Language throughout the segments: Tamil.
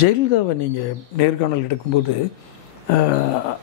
ஜெயலலிதாவை நீங்கள் நேர்காணல் எடுக்கும்போது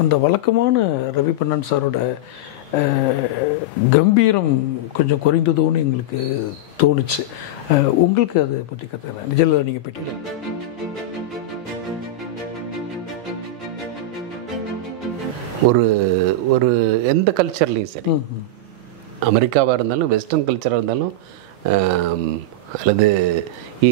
அந்த வழக்கமான ரவி பன்னன் சாரோட கம்பீரம் கொஞ்சம் குறைந்ததோன்னு எங்களுக்கு தோணுச்சு. உங்களுக்கு அதை பற்றி கற்றுக்கிறேன். ஜெயலலிதா நீங்கள் பேட்டியில் ஒரு எந்த கல்ச்சர்லேயும் சரி, அமெரிக்காவாக இருந்தாலும் வெஸ்டர்ன் கல்ச்சராக இருந்தாலும் அல்லது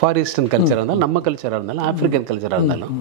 ஃபார் ஈஸ்டர்ன் கல்ச்சராக இருந்தாலும் நம்ம கல்ச்சராக இருந்தாலும் ஆப்பிரிக்கன் கல்ச்சராக இருந்தாலும்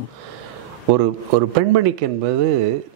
ஒரு பெண்மணிக்கு என்பது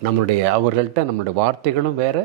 நம்மளுடைய அவர்கள்ட்ட நம்மளுடைய வார்த்தைகளும் வேறு,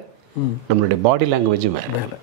நம்மளுடைய பாடி லாங்குவேஜும் வேறு.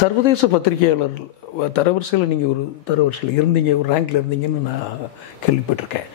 சர்வதேச பத்திரிகையாளர் தரவரிசையில் நீங்கள் ஒரு தரவரிசையில் இருந்தீங்க, ஒரு ரேங்கில் இருந்தீங்கன்னு நான் கேள்விப்பட்டிருக்கேன்.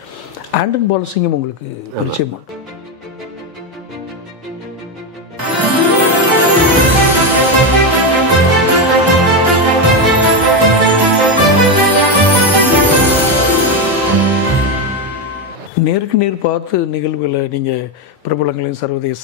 ஆண்டன் பாலசிங்கம் உங்களுக்கு பரிச்சயமா? நேருக்கு நேர் பார்த்து நிகழ்வுகளை நீங்கள் பிரபலங்களையும் சர்வதேச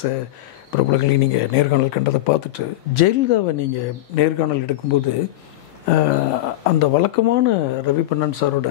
பிரபலங்களையும் நீங்கள் நேர்காணல் கண்டதை பார்த்துட்டு ஜெயலலிதாவை நீங்கள் நேர்காணல் எடுக்கும்போது அந்த வழக்கமான ரவி பன்னன் சாரோட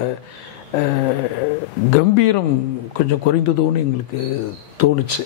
கம்பீரம் கொஞ்சம் குறைந்ததோன்னு எங்களுக்கு தோணுச்சு.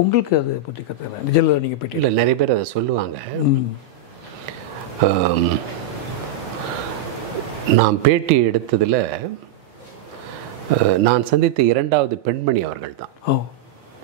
உங்களுக்கு அதை பற்றி கற்றுக்கிறேன். ஜெயலலிதா நீங்கள் பேட்டியில் நிறைய பேர் அதை சொல்லுவாங்க. நான் பேட்டி எடுத்ததில் நான் சந்தித்த இரண்டாவது பெண்மணி அவர்கள் தான்.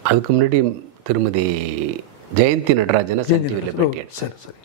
அதுக்கு முன்னாடி திருமதி ஜெயந்தி நடராஜனை சன் டிவியில் பேட்டி எடுத்தேன். சரி,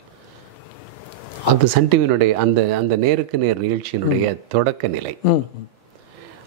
அது சன் டிவியினுடைய அந்த நேருக்கு நேர் நிகழ்ச்சியினுடைய தொடக்க நிலை.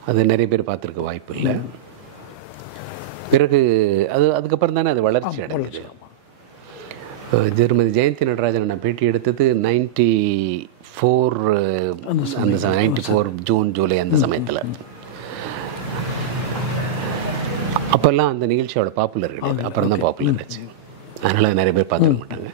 அது நிறைய பேர் பார்த்துருக்க வாய்ப்பு இல்லை. பிறகு அதுக்கப்புறம் தானே அது வளர்ச்சி அடைஞ்சது. திருமதி ஜெயந்தி நடராஜனை நான் பேட்டி எடுத்தது 94 ஜூன் ஜூலை அந்த சமயத்தில். அப்போல்லாம் அந்த நிகழ்ச்சி அவ்வளோ பாப்புலர் கிடையாது, அப்புறம் தான் பாப்புலர் ஆச்சு. அதனால் நிறைய பேர் பார்த்துக்க மாட்டாங்க.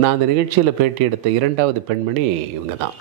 நான் அந்த நிகழ்ச்சியில் பேட்டி எடுத்த இரண்டாவது பெண்மணி இவங்க தான்.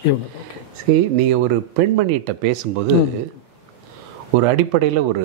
சரி, நீங்கள் ஒரு பெண்மணிகிட்ட பேசும்போது ஒரு அடிப்படையில் ஒரு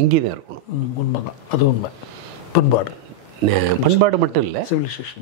இங்கிதம் இருக்கணும். உண்மைதான், அது உண்மை. பண்பாடு மட்டும் இல்லை,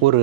ஒரு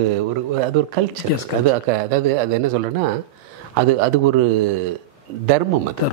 அது ஒரு கல்ச்சர். அதாவது அது என்ன சொல்கிறேன்னா அது ஒரு தர்மம். அது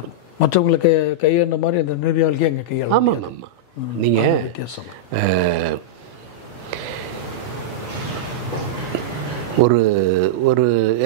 மற்றவங்களுக்கு கையாண்ட மாதிரி அந்த நெறியாளுக்கே எங்கள் கையாள. ஆமாம் ஆமாம். நீங்கள் ஒரு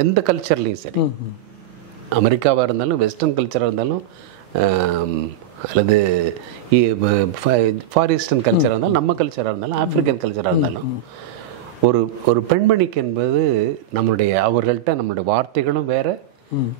எந்த கல்ச்சர்லேயும் சரி, அமெரிக்காவாக இருந்தாலும் வெஸ்டர்ன் கல்ச்சராக இருந்தாலும் அல்லது ஃபார் ஈஸ்டர்ன் கல்ச்சராக இருந்தாலும் நம்ம கல்ச்சராக இருந்தாலும் ஆப்பிரிக்கன் கல்ச்சராக இருந்தாலும் ஒரு பெண்மணிக்கு என்பது நம்மளுடைய அவர்கள்ட்ட நம்மளுடைய வார்த்தைகளும் வேறு,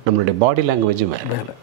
நம்மளுடைய பாடி லாங்குவேஜும் வேறு.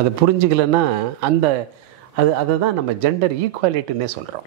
அதை புரிஞ்சுக்கலன்னா அதை தான் நம்ம ஜெண்டர் ஈக்குவாலிட்டின்னே சொல்கிறோம்.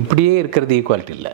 இப்படியே இருக்கிறது ஈக்குவாலிட்டி இல்லை.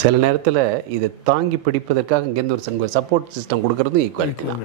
சில நேரத்தில் இதை தாங்கி பிடிப்பதற்காக இங்கேருந்து ஒரு சப்போர்ட் சிஸ்டம் கொடுக்கறதும் ஈக்குவாலிட்டி தான்.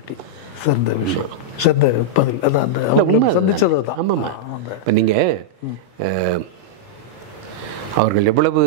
சிறந்த விஷயம், சிறந்த பதில். அதான் அந்த உண்மை சந்திச்சது தான். ஆமாம்மா. இப்போ நீங்கள் அவர்கள் எவ்வளவு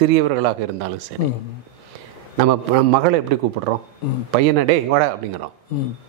சிறியவர்களாக இருந்தாலும் சரி, நம்ம மகளை எப்படி கூப்பிடுறோம்? பையனை டே வாடா அப்படிங்கிறோம்.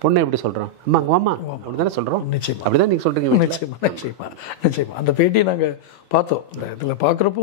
பொண்ணை எப்படி சொல்கிறோம்? அம்மா வாமா அப்படி தானே சொல்கிறோம். நிச்சயமாக அப்படி தான் நீங்கள் சொல்கிறீங்க. நிச்சயமாக அந்த பேட்டியை நாங்கள் பார்த்தோம். இதில் பார்க்குறப்போ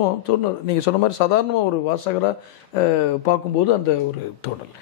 நீங்கள் சொன்ன மாதிரி சாதாரணமாக ஒரு வாசகராக பார்க்கும்போது அந்த ஒரு தோணல்.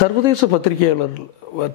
சர்வதேச பத்திரிகையாளர்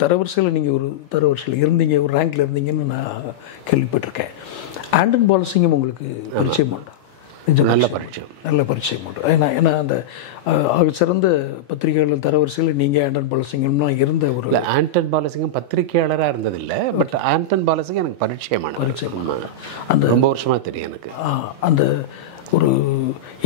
தரவரிசையில் நீங்கள் ஒரு தரவரிசையில் இருந்தீங்க, ஒரு ரேங்கில் இருந்தீங்கன்னு நான் கேள்விப்பட்டிருக்கேன். ஆண்டன் பாலசிங்கம் உங்களுக்கு பரிச்சயம் உண்டா? நல்ல பரிச்சயம் உண்டு. ஏன்னா அந்த சிறந்த பத்திரிகையாளர் தரவரிசையில் நீங்கள் ஆண்டன் பாலசிங்கம்னா இருந்த ஒரு ஆண்டன் பாலசிங்கம் பத்திரிகையாளராக இருந்ததில்லை. பட் ஆண்டன் பாலசிங்கம் எனக்கு பரிச்சயம் அந்த ரொம்ப வருஷமாக தெரியும் எனக்கு. அந்த ஒரு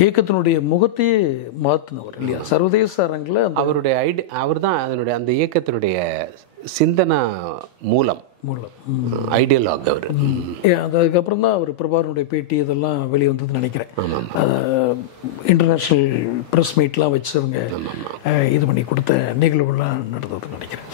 இயக்கத்தினுடைய முகத்தையே மாற்றினவர் இல்லையா சர்வதேச அரங்கில். அவருடைய அவர் தான் அதனுடைய அந்த இயக்கத்தினுடைய சிந்தனா மூலம் ஐடியலாக் அவர். அதுக்கப்புறம் தான் அவர் பிரபாகரனுடைய பேட்டி இதெல்லாம் வெளியே வந்ததுன்னு நினைக்கிறேன். இன்டர்நேஷ்னல் ப்ரெஸ் மீட்லாம் வச்சவங்க இது பண்ணி கொடுத்த நிகழ்வுலாம் நடந்ததுன்னு நினைக்கிறேன்.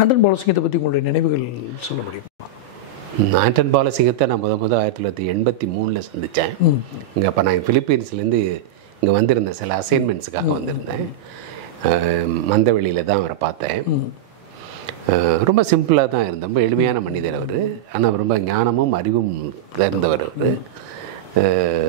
ஆண்டன் பாலசிங்கத்தை பற்றி உங்களுடைய நினைவுகள் சொல்ல முடியுமா? ஆண்டன் பாலசிங்கத்தை நான் முதல் 1983 சந்தித்தேன். இங்கே அப்போ நான் பிலிப்பீன்ஸ்லேருந்து இங்கே வந்திருந்தேன், சில அசைன்மெண்ட்ஸுக்காக வந்திருந்தேன். மந்தவெளியில் தான் அவரை பார்த்தேன். ரொம்ப சிம்பிளாக தான் இருந்தேன். ரொம்ப எளிமையான மனிதர் அவர். ஆனால் ரொம்ப ஞானமும் அறிவும் இருந்தவர் அவர்.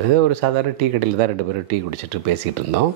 ஏதோ ஒரு சாதாரண டீ கடையில் தான் 2 பேரும் டீ குடிச்சிட்டு பேசிகிட்டு இருந்தோம்.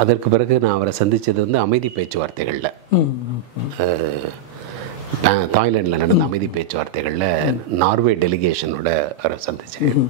அதற்கு பிறகு நான் அவரை சந்தித்தது வந்து அமைதி பேச்சுவார்த்தைகளில், தாய்லாண்டில் நடந்த அமைதி பேச்சுவார்த்தைகளில் நார்வே டெலிகேஷனோட அவரை சந்தித்தேன்.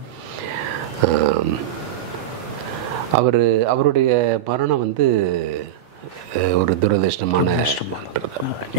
அவருடைய மரணம் வந்து ஒரு துரதிருஷ்டமான.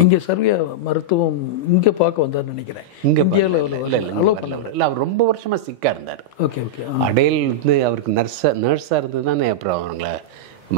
இங்கே சர்வியா மருத்துவம் இங்கே பார்க்க வந்தார்னு நினைக்கிறேன். இங்கே இந்தியாவில் இல்லை, அவர் ரொம்ப வருஷமாக சிக்காக இருந்தார். Okay okay. அடையில் வந்து அவருக்கு நர்ஸாக இருந்தது தானே, அப்புறம் அவங்கள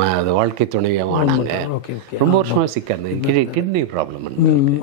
அது வாழ்க்கை துணைவியாகவும் ஆனாங்க. ரொம்ப வருஷமாக சிக்காக இருந்தது, கிட்னி ப்ராப்ளம்.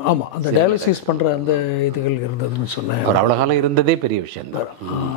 ஆமாம், அந்த டயாலிசிஸ் பண்ணுற அந்த இதுகள் இருந்ததுன்னு சொன்னேன். அவர் அவ்வளோ காலம் இருந்ததே பெரிய விஷயம் தான்.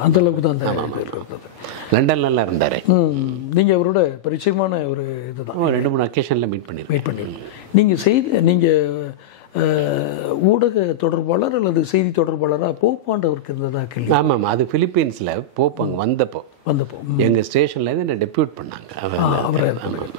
அந்த அளவுக்கு தான் அந்த இருந்தது. லண்டன்லாம் இருந்தார். நீங்கள் அவரோட பரிச்சயமான ஒரு இதுதான். 2-3 அக்கேஷனில் மீட் பண்ணி நீங்கள் ஊடக தொடர்பாளர் அல்லது செய்தி தொடர்பாளராக போப்பாண்டவருக்கு இருந்ததா கேள்வி? ஆமாம், அது பிலிப்பீன்ஸில் போப் அங்கே வந்தப்போ எங்கள் ஸ்டேஷன்லேருந்து என்னை டெப்யூட் பண்ணாங்க.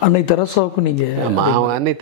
அன்னை தெரசாவுக்கும் நீங்கள்? ஆமாம், அன்னை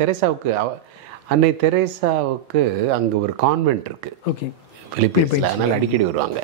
தெரேசாவுக்கு அங்கே ஒரு கான்வென்ட் இருக்குது. ஓகே. பிலிப்பீன்ஸில். அதனால் அடிக்கடி வருவாங்க,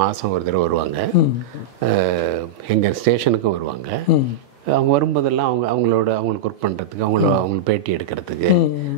மாதம் ஒரு தடவை வருவாங்க. எங்கள் ஸ்டேஷனுக்கும் வருவாங்க. அவங்க வரும்போதெல்லாம் அவங்களுக்கு ஒர்க் பண்ணுறதுக்கு, அவங்களுக்கு பேட்டி எடுக்கிறதுக்கு,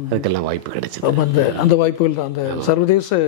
அதுக்கெல்லாம் வாய்ப்பு கிடைச்சிது. அந்த வாய்ப்புகள் தான் அந்த சர்வதேச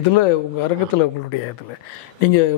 இதில் உங்கள் அரங்கத்தில் உங்களுடைய இதில் நீங்கள்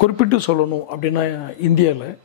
குறிப்பிட்டு சொல்லணும் அப்படின்னா, இந்தியாவில்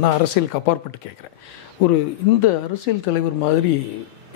நான் அரசியலுக்கு அப்பாற்பட்டு கேட்குறேன், இந்த அரசியல் தலைவர் மாதிரி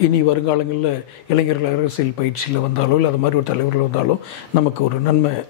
இனி வருங்காலங்களில் இளைஞர்கள் அரசியல் பயிற்சியில் வந்தாலோ இல்லை அது மாதிரி ஒரு தலைவர்கள் வந்தாலும் நமக்கு ஒரு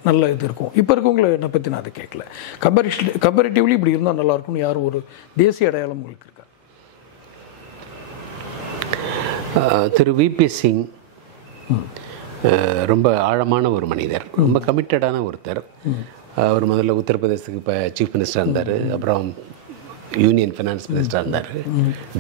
நல்ல இது இருக்கும். இப்போ இருக்கவங்களை என்னை பற்றி நான் அதை கேட்கல. கம்பேரிட்டிவ்லி இப்படி இருந்தால் நல்லாயிருக்கும்னு யாரும் ஒரு தேசிய அடையாளம் உங்களுக்கு இருக்கா? திரு விபி சிங் ரொம்ப ஆழமான ஒரு மனிதர், ரொம்ப கமிட்டடான ஒருத்தர். அவர் முதல்ல உத்தரப்பிரதேசத்துக்கு இப்போ சீஃப் மினிஸ்டராக இருந்தார், அப்புறம் யூனியன் ஃபினான்ஸ் மினிஸ்டராக இருந்தார்,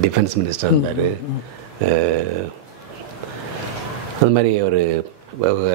டிஃபென்ஸ் மினிஸ்டராக இருந்தார். அது மாதிரி ஒரு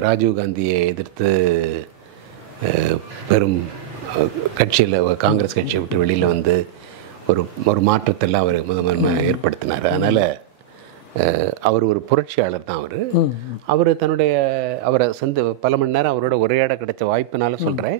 ராஜீவ்காந்தியை எதிர்த்து பெரும் கட்சியில், காங்கிரஸ் கட்சியை விட்டு வெளியில் வந்து ஒரு மாற்றத்தெல்லாம் அவர் முதல்ல ஏற்படுத்தினார். அதனால் அவர் ஒரு புரட்சியாளர் தான். அவர் அவரை பல மணி நேரம் அவரோட உரையாட கிடைச்ச வாய்ப்பினால சொல்கிறேன்.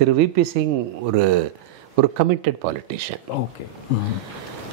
திரு விபி சிங் ஒரு கமிட்டட் பாலிட்டிஷியன். ஓகே.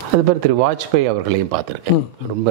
அது மாதிரி திரு வாஜ்பாய் அவர்களையும் பார்த்துருக்கேன், ரொம்ப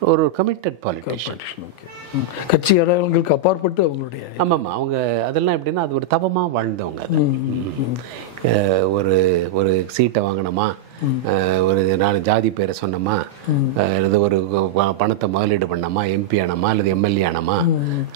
ஒரு கமிட்டட் பாலிட்டிஷியன். கட்சி அடையாளங்களுக்கு அப்பாற்பட்டு அவங்களுடைய. ஆமாம், அவங்க அதெல்லாம் எப்படின்னா அது ஒரு தபமாக வாழ்ந்தவங்க. அது ஒரு சீட்டை வாங்கினோமா, ஒரு 4 ஜாதி பேரை சொன்னோமா, அல்லது ஒரு பணத்தை முதலீடு பண்ணோமா, எம்பி ஆனோமா அல்லது எம்எல்ஏ ஆனோமா,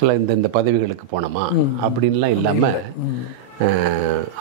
இல்லை இந்த பதவிகளுக்கு போனோமா அப்படின்லாம் இல்லாமல்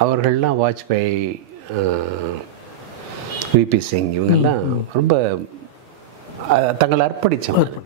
அவர்கள்லாம் வாஜ்பாய், விபி சிங் இவங்கெல்லாம் ரொம்ப தங்களை அர்ப்பணித்தவங்க.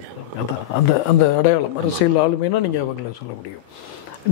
அந்த அடையாளம் அரசியல் ஆளுமைனா நீங்கள் அவங்கள சொல்ல முடியும்.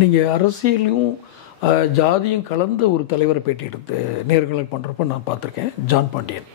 நீங்கள் அரசியலையும் ஜாதியும் கலந்த ஒரு தலைவரை பேட்டி எடுத்து நேர்காணல் பண்ணுறப்ப நான் பார்த்துருக்கேன், ஜான் பாண்டியன்.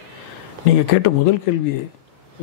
நீங்கள் கேட்ட முதல் கேள்வி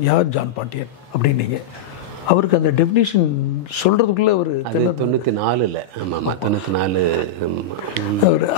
யார் ஜான் பாண்டியன் அப்படின்னீங்க. அவருக்கு அந்த டெஃபினேஷன் சொல்கிறதுக்குள்ளே அவர் 94. ஆமாம், 94.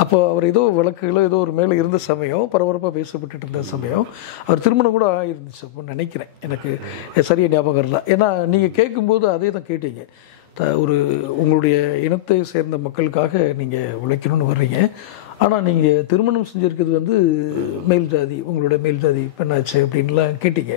அப்போ அவர் ஏதோ வழக்குகளோ ஏதோ ஒரு மேலே இருந்த சமயம், பரபரப்பாக பேசப்பட்டு இருந்த சமயம், அவர் திருமணம் கூட ஆகிருந்துச்சு அப்போ நினைக்கிறேன். எனக்கு சரியாக ஞாபகம் இல்லை. ஏன்னா நீங்கள் கேட்கும்போது அதே தான் கேட்டீங்க. உங்களுடைய இனத்தை சேர்ந்த மக்களுக்காக நீங்கள் உழைக்கணும்னு வர்றீங்க, ஆனால் நீங்கள் திருமணம் செஞ்சுருக்கிறது மேல் ஜாதி, உங்களுடைய மேல் ஜாதி பெண்ணாச்சு அப்படின்லாம் கேட்டீங்க.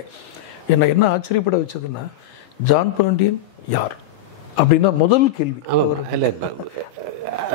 என்ன ஆச்சரியப்பட வச்சதுன்னா, ஜான் பாண்டியன் யார் அப்படின்னா முதல் கேள்வி. இல்லை,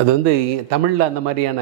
அது தமிழில் அந்த மாதிரியான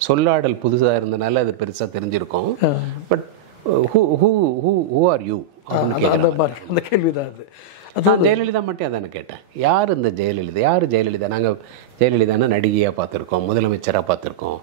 சொல்லாடல் புதுசாக இருந்தனால அது பெருசாக தெரிஞ்சிருக்கும். பட் ஹூ ஆர் யூ அந்த கேள்வி தான் அது. நான் ஜெயலலிதா மட்டும் அதானே கேட்டேன். யார் இந்த ஜெயலலிதா? யார் ஜெயலலிதா? நாங்கள் ஜெயலலிதானா நடிகையாக பார்த்துருக்கோம், முதலமைச்சராக பார்த்துருக்கோம்,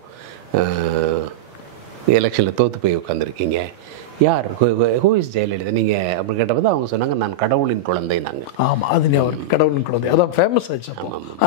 எலெக்ஷனில் தோற்று போய் உட்காந்துருக்கீங்க, யார் ஹூ இஸ் ஜெயலலிதா நீங்கள் அப்படி கேட்டப்போ அவங்க சொன்னாங்க, நான் கடவுளின் குழந்தை. நாங்கள் ஆமாம், அது அவர் கடவுளின் குழந்தை, அதான் ஃபேமஸ் ஆச்சு.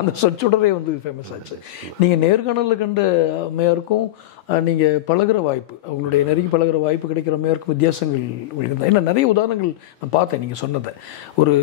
அந்த சொச்சுடரே ஃபேமஸ் ஆச்சு. நீங்கள் நேர்காணலில் கண்ட அம்மையாருக்கும் நீங்கள் பழகிற வாய்ப்பு, அவங்களுடைய நெருங்கி பழகிற வாய்ப்பு கிடைக்கிற அம்மையாருக்கும் வித்தியாசங்கள் இருந்தால். ஏன்னா நிறைய உதாரணங்கள் நான் பார்த்தேன் நீங்கள் சொன்னதை. ஒரு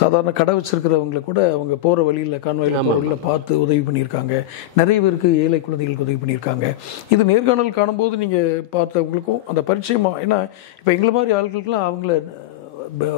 சாதாரண கடை வச்சுருக்கிறவங்களை கூட அவங்க போகிற வழியில் கான்வாயில் போகிற வழியில் பார்த்து உதவி பண்ணியிருக்காங்க. நிறைய பேருக்கு ஏழை குழந்தைகளுக்கு உதவி பண்ணியிருக்காங்க. இது நேர்காணல் காணும்போது நீங்கள் பார்த்தவங்களுக்கும் அந்த பரிச்சயமாக, ஏன்னா இப்போ எங்களை மாதிரி ஆட்களுக்கெல்லாம் அவங்கள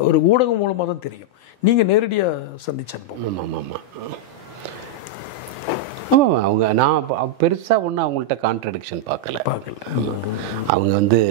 ஒரு ஊடகம் மூலமாக தான் தெரியும். நீங்கள் நேரடியாக சந்திச்ச அனுபவம். ஆமாம் ஆமாம். ஆமாம், அவங்க நான் பெருசாக ஒன்றும் அவங்கள்ட்ட கான்ட்ரடிக்ஷன் பார்க்கல. அவங்க வந்து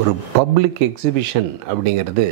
ஒரு பப்ளிக் எக்ஸிபிஷன் அப்படிங்கிறது,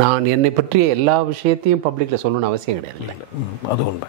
நான் என்னை பற்றிய எல்லா விஷயத்தையும் பப்ளிக்கில் சொல்லணும்னு அவசியம் கிடையாது. இல்லை, அது உண்மை.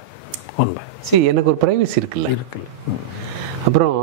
எனக்கு ஒரு ப்ரைவசி இருக்குல்ல. அப்புறம்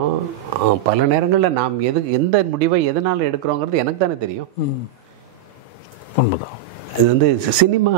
பல நேரங்களில் நாம் எந்த முடிவை எதனால் எடுக்கிறோங்கிறது எனக்கு தானே தெரியும். உண்மைதான். இது வந்து சினிமா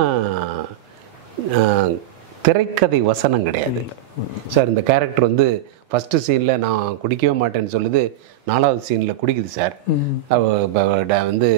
திரைக்கதை வசனம் கிடையாது. சார், இந்த கேரக்டர் வந்து ஃபஸ்ட்டு சீனில் நான் குடிக்கவே மாட்டேன்னு சொல்லுது, 4வது சீனில் குடிக்குது சார். வந்து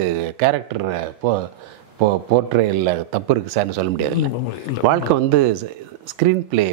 கேரக்டர் போர்ட்ரேயில் தப்பு இருக்குது சார்னு சொல்ல முடியாது. வாழ்க்கை வந்து ஸ்க்ரீன் பிளே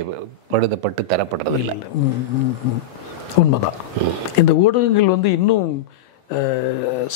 படுத்தப்பட்டு தரப்படுறது இல்லை. உண்மைதான். இந்த ஊடகங்கள் வந்து இன்னும்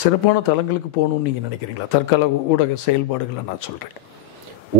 சிறப்பான தளங்களுக்கு போகணும்னு நீங்கள் நினைக்கிறீங்களா? தற்கால ஊடக செயல்பாடுகளை நான் சொல்கிறேன்.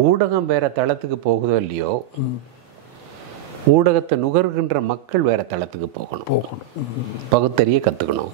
ஊடகம் வேறு தளத்துக்கு போகுதோ இல்லையோ, ஊடகத்தை நுகர்கின்ற மக்கள் வேறு தளத்துக்கு போகணும். பகுத்தறிய கற்றுக்கணும்.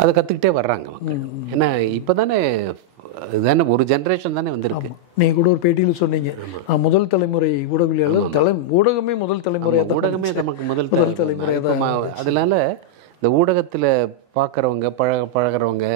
அதை கற்றுக்கிட்டே வர்றாங்க மக்கள். ஏன்னா இப்போ தானே ஒரு ஜென்ரேஷன் தானே வந்திருக்கு. நீங்கள் கூட ஒரு பேட்டியில் சொன்னீங்க, முதல் தலைமுறை ஊடகவியலாளர், ஊடகமே முதல் தலைமுறையாக, ஊடகமே நமக்கு முதல் தலைமுறையாக தான். அதனால இந்த ஊடகத்தில் பார்க்குறவங்க, பழகிறவங்க,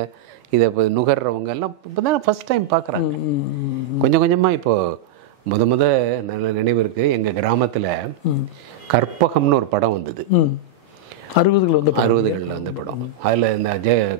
இதை இப்போ நுகர்றவங்க எல்லாம் இப்போ தானே ஃபஸ்ட் டைம் பார்க்குறாங்க. கொஞ்சம் கொஞ்சமாக இப்போது நல்ல நினைவு இருக்குது, எங்கள் கிராமத்தில் கற்பகம்னு ஒரு படம் வந்தது. 60களில் வந்த படம். அதில் இந்த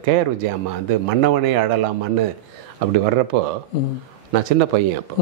கேஆர் விஜயம்மா வந்து மன்னவனே ஆடலாமான்னு அப்படி வர்றப்போ, நான் சின்ன பையன் அப்போ,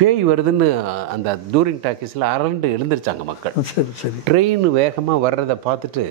பேய் வருதுன்னு அந்த டூரிங் டாக்கீஸில் அரண்டு எழுந்திருச்சாங்க மக்கள். ட்ரெயின் வேகமாக வர்றதை பார்த்துட்டு,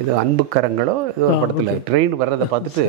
இது அன்புக்கரங்களோ ஏதோ ஒரு படத்தில் ட்ரெயின் வர்றதை பார்த்துட்டு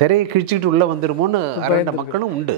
திரையை கிழிச்சிக்கிட்டு உள்ளே வந்துடுமோன்னு அரண்ட மக்களும் உண்டு.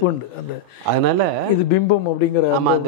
அதனால இது பிம்பம் அப்படிங்கிற. ஆமாம்,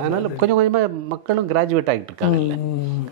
அதனால கொஞ்சம் கொஞ்சமாக மக்களும் கிராஜுவேட் ஆகிட்டு இருக்காங்கல்ல.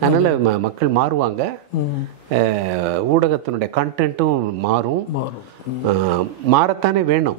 அதனால மக்கள் மாறுவாங்க, ஊடகத்தினுடைய கண்டென்ட்டும் மாறும். மாறத்தானே வேணும்.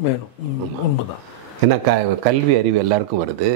உண்மைதான். ஏன்னா கல்வி அறிவு எல்லாருக்கும் வருது.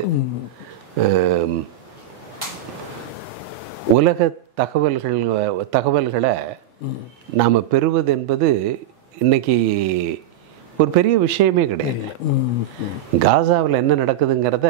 உலக தகவல்களை நாம் பெறுவது என்பது இன்னைக்கு ஒரு பெரிய விஷயமே கிடையாது. காசாவில் என்ன நடக்குதுங்கிறத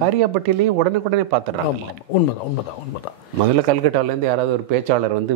காரியாபட்டிலையும் உடனுக்குடனே பார்த்துடுறாங்க. உண்மைதான். முதல்ல கல்கட்டாவிலேருந்து யாராவது ஒரு பேச்சாளர் வந்து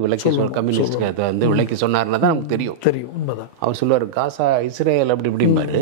கம்யூனிஸ்ட் வந்து விளக்கி சொன்னார்னா தான் நமக்கு தெரியும். உண்மைதான். அவர் சொல்லுவார், காசா இஸ்ரேல் அப்படி இப்படிம்பாரு.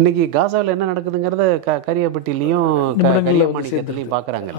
இன்னைக்கு காசாவில் என்ன நடக்குதுங்கிறத காரியாபட்டிலையும் கல்யாணமாணிக்கத்துலையும் பார்க்குறாங்க.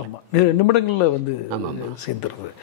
நிமிடங்களில் வந்து சேர்ந்துருது.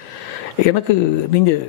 எனக்கு நீங்கள்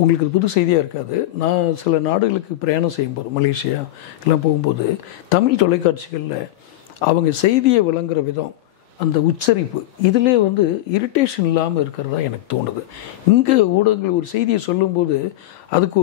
உங்களுக்கு புது செய்தியாக இருக்காது. நான் சில நாடுகளுக்கு பிரயாணம் செய்யும்போது, மலேசியா எல்லாம் போகும்போது, தமிழ் தொலைக்காட்சிகளில் அவங்க செய்தியை வழங்குகிற விதம், அந்த உச்சரிப்பு, இதிலே வந்து இரிட்டேஷன் இல்லாமல் இருக்கிறதா எனக்கு தோணுது. இங்கே ஊடகங்கள் ஒரு செய்தியை சொல்லும்போது அதுக்கு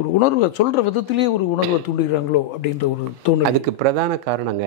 ஒரு உணர்வை சொல்கிற விதத்திலேயே ஒரு உணர்வை தூண்டுகிறாங்களோ அப்படின்ற ஒரு தோணு. அதுக்கு பிரதான காரணங்க,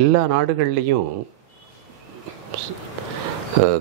எல்லா நாடுகள்லேயும்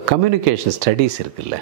கம்யூனிகேஷன் ஸ்டடீஸ் இருக்குல்ல,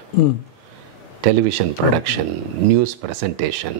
television production, news presentation,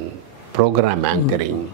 program anchoring,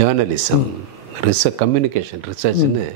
journalism, communication ரிசர்ச்னு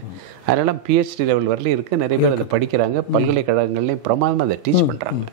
அதெல்லாம் பிஹெச்டி லெவல் வரலையும் இருக்குது. நிறைய பேர் அதை படிக்கிறாங்க. பல்கலைக்கழகங்கள்லேயும் பிரமாதமாக அதை டீச் பண்ணுறாங்க.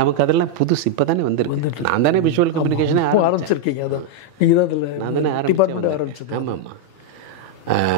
நமக்கு அதெல்லாம் புதுசு, இப்போ தானே வந்துருக்கு. நான் தானே விஷுவல் கம்யூனிகேஷனே ஆரம்பிச்சிருக்கீங்க. அதான் நீங்கள் தான் அதில் நான் தானே ஆரம்பிச்சது. ஆமாம்.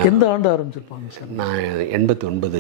எந்த ஆண்டு ஆரம்பிச்சிருப்பாங்க சார்? நான் 89.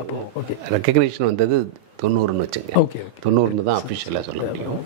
அப்போ ஓகே. ரெக்கக்னேஷன் வந்தது 90ன்னு வச்சுங்க. ஓகே. 90ன்னு தான் அஃபிஷியலாக சொல்ல முடியும்.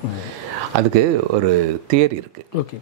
அதுக்கு ஒரு தியரி இருக்குது. ஓகே.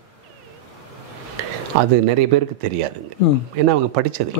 அது நிறைய பேருக்கு தெரியாதுங்க. ஏன்னா அவங்க படித்தது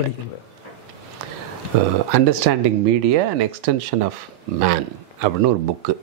understanding media and extension of man அப்படின்னு ஒரு புக்கு.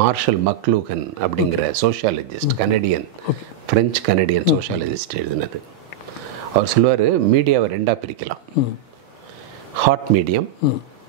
மார்ஷல் மக்லூகன் அப்படிங்கிற சோஷியாலஜிஸ்ட், ஃப்ரெஞ்சு கனடியன் சோஷியாலஜிஸ்ட் எழுதினது. அவர் சொல்லுவார், மீடியாவை 2ஆக பிரிக்கலாம். Hot medium,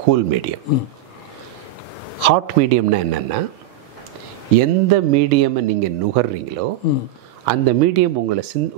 cool medium. Hot மீடியம்னா என்னென்னா, எந்த மீடியமை நீங்கள் நுகர்றீங்களோ அந்த மீடியம்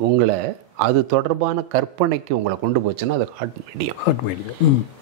உங்களை அது தொடர்பான கற்பனைக்கு உங்களை கொண்டு போச்சுன்னா அது ஹாட் மீடியம்.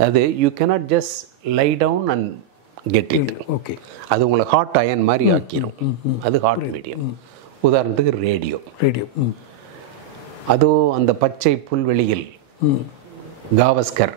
அது you cannot just lie down and get it. Okay. அது உங்களை ஹாட் அயன் மாதிரி ஆக்கிடும். அது ஹாட் மீடியம். உதாரணத்துக்கு ரேடியோ. அதுவும் அந்த பச்சை புல்வெளியில் காவஸ்கர்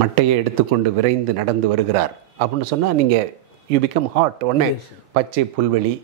மட்டையை எடுத்துக்கொண்டு விரைந்து நடந்து வருகிறார் அப்படின்னு சொன்னால் நீங்கள் யூ பிகம் ஹாட். உடனே பச்சை புல்வெளி,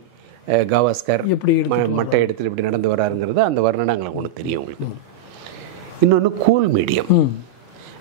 கவாஸ்கர் எப்படி மட்டை எடுத்துட்டு இப்படி நடந்து வராருங்கிறது அந்த வர்ணனை எங்களுக்கு ஒன்று தெரியும் உங்களுக்கு. இன்னொன்று கூல் மீடியம்.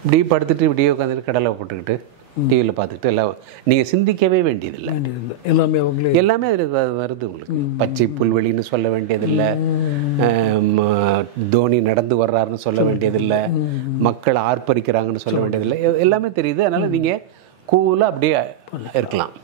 இப்படி படுத்துட்டு இப்படியே உட்காந்துட்டு கடலை போட்டுக்கிட்டு டிவியில் பார்த்துக்கிட்டு எல்லாம் நீங்கள் சிந்திக்கவே வேண்டியதில்லை. எல்லாமே அவங்களே எல்லாமே அதில் வருது உங்களுக்கு. பச்சை புல்வெளின்னு சொல்ல வேண்டியதில்லை, தோனி நடந்து வர்றாருன்னு சொல்ல வேண்டியதில்லை, மக்கள் ஆர்ப்பரிக்கிறாங்கன்னு சொல்ல வேண்டியதில்லை, எல்லாமே தெரியுது. அதனால் நீங்கள் கூலாக அப்படியே இருக்கலாம்.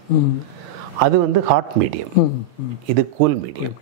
அது வந்து ஹாட் மீடியம், இது கூல் மீடியம்.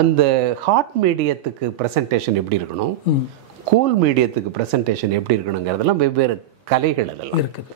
அந்த ஹாட் மீடியத்துக்கு ப்ரெசன்டேஷன் எப்படி இருக்கணும், கூல் மீடியத்துக்கு ப்ரெசன்டேஷன் எப்படி இருக்கணுங்கிறதெல்லாம் வெவ்வேறு கலைகள் அதெல்லாம் இருக்குது.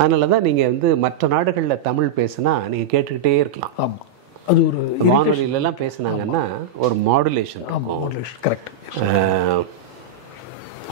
அதனால தான் நீங்கள் வந்து மற்ற நாடுகளில் தமிழ் பேசுனா நீங்கள் கேட்டுக்கிட்டே இருக்கலாம். ஆமாம், அது ஒரு வானொலியிலலாம் பேசுனாங்கன்னா ஒரு மாடுலேஷன் இருக்கும். கரெக்ட்.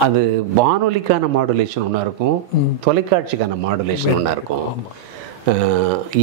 அது வானொலிக்கான மாடுலேஷன் ஒன்றா இருக்கும், தொலைக்காட்சிக்கான மாடுலேஷன் ஒன்றா இருக்கும்,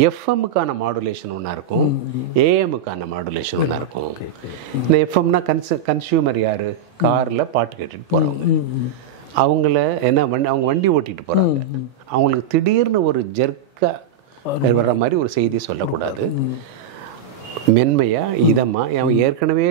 எஃப்எம்முக்கான மாடுலேஷன் ஒன்றா இருக்கும், ஏஎம்முக்கான மாடுலேஷன் ஒன்றா இருக்கும். இந்த எஃப்எம்னா கன்சியூமர் யார், காரில் பாட்டு கேட்டுட்டு போகிறவங்க. அவங்கள என்ன அவங்க வண்டி ஓட்டிகிட்டு போகிறாங்க, அவங்களுக்கு திடீர்னு ஒரு ஜெர்க்காக வர்ற மாதிரி ஒரு செய்தி சொல்லக்கூடாது. மென்மையா இதமாக அவன் ஏற்கனவே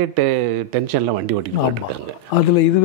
டென்ஷனில் வண்டி ஓட்டிட்டு போட்டுருக்காங்க, அதில் இது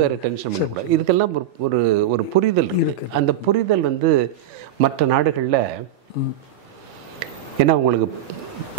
வேறு டென்ஷன் பண்ணக்கூடாது. இதுக்கெல்லாம் ஒரு ஒரு புரிதல் இருக்குது. அந்த புரிதல் வந்து மற்ற நாடுகளில் ஏன்னா உங்களுக்கு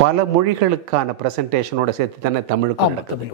பல மொழிகளுக்கான ப்ரெசன்டேஷனோட சேர்த்து தானே தமிழுக்கு நடக்குது.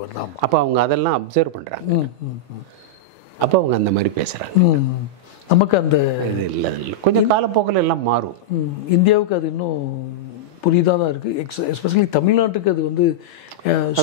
அப்போ அவங்க அதெல்லாம் அப்சர்வ் பண்ணுறாங்க, அப்போ அவங்க அந்த மாதிரி பேசுகிறாங்க. நமக்கு அந்த இது இல்லை, கொஞ்சம் காலப்போக்கில் எல்லாம் மாறும். இந்தியாவுக்கு அது இன்னும் புரியுதாக தான் இருக்குது. எஸ்பெஷலி தமிழ்நாட்டுக்கு அது வந்து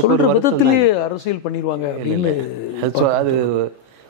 சொல்கிற விதத்திலேயே அரசியல் பண்ணிடுவாங்க அப்படின்னு அது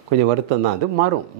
கொஞ்சம் வருத்தம் தான். அது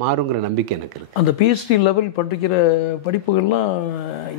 மாறுங்கிற நம்பிக்கை எனக்கு இருக்குது. அந்த பிஹெச்டி லெவல் படிக்கிற படிப்புகள்லாம்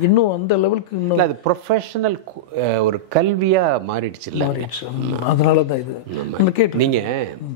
இன்னும் அந்த லெவலுக்கு இன்னும் அது ப்ரொஃபஷனல் ஒரு கல்வியாக மாறிடுச்சு இல்லை, அதனால தான் இது கேட்டு நீங்கள்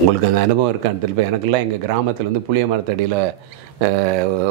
உங்களுக்கு அந்த அனுபவம் இருக்கான்னு தெரியல. எனக்கெல்லாம் எங்கள் கிராமத்தில் வந்து புளிய மரத்தடியில்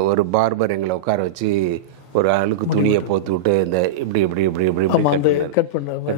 ஒரு பார்பர் எங்களை உட்கார வச்சு ஒரு அழுக்கு துணியை போத்து விட்டு இந்த இப்படி இப்படி இப்படி இப்படி கட்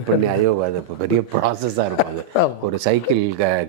பண்ணி ஐயோ அது பெரிய ப்ராசஸாக இருக்கும். அது ஒரு சைக்கிள்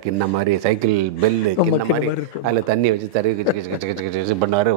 கிண்ண மாதிரி, சைக்கிள் பெல்லு கிண்ண மாதிரி, அதில் தண்ணி வச்சு தறி கிச்சு பண்ணுவார்.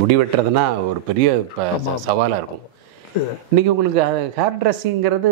முடி வெட்டுறதுனா ஒரு பெரிய சவாலாக இருக்கும். இன்னைக்கு உங்களுக்கு ஹேர் ட்ரெஸ்ஸிங்கிறது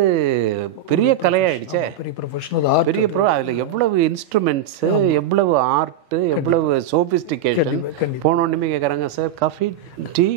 பெரிய கலையாயிடுச்சே, பெரிய ப்ரொஃபஷனல் பெரிய அதில் எவ்வளவு இன்ஸ்ட்ருமெண்ட்ஸு, எவ்வளவு ஆர்ட்டு, எவ்வளவு சோபிஸ்டிகேஷன். போனோன்னுமே கேட்குறாங்க, சார் காஃபி டீ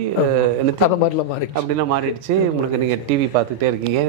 அந்த மாதிரிலாம் மாறி அப்படிலாம் மாறிடுச்சு. உங்களுக்கு நீங்கள் டிவி பார்த்துக்கிட்டே இருக்கீங்க,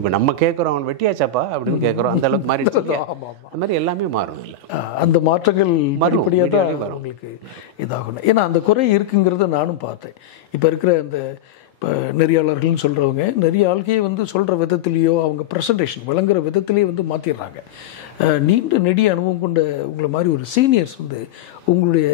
இப்போ நம்ம கேட்குறோம் அவன் வெட்டியாச்சாப்பா அப்படின்னு கேட்குறோம், அந்த அளவுக்கு மாறிடுச்சு. அந்த மாதிரி எல்லாமே மாறும் இல்லை, அந்த மாற்றங்கள் மறுபடியாக தான் உங்களுக்கு இதாகணும். ஏன்னா அந்த குறை இருக்குங்கிறத நானும் பார்த்தேன். இப்போ இருக்கிற அந்த இப்போ நெறியாளர்கள்னு சொல்கிறவங்க நிறைய ஆள்கையை வந்து சொல்கிற விதத்துலேயோ அவங்க ப்ரெசன்டேஷன் வழங்குற விதத்துலேயே வந்து மாற்றிடுறாங்க. நீண்ட நெடிய அனுபவம் கொண்ட உங்களை மாதிரி ஒரு சீனியர்ஸ் வந்து உங்களுடைய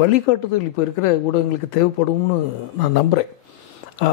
வழிகாட்டுதல் இப்போ இருக்கிற ஊடகங்களுக்கு தேவைப்படும்னு நான் நம்புகிறேன்.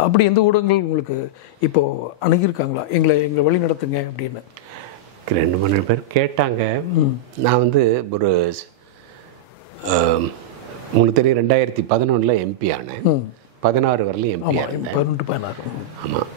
அப்படி எந்த ஊடகங்கள் உங்களுக்கு இப்போது அணுகியிருக்காங்களா, எங்களை வழி நடத்துங்க அப்படின்னு? 2-3 பேர் கேட்டாங்க. நான் வந்து ஒரு உங்களுக்கு தெரியும் 2011 எம்பி ஆனேன், 16 வரலையும் எம்பி ஆனேன். 16. ஆமாம்.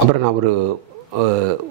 அப்புறம் நான்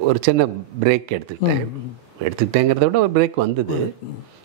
ஒரு சின்ன பிரேக் எடுத்துக்கிட்டேங்கிறத விட ஒரு பிரேக் வந்தது.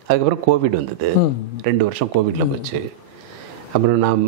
அதுக்கப்புறம் கோவிட் வந்தது, 2 வருஷம் கோவிடில் போச்சு. அப்புறம் நான்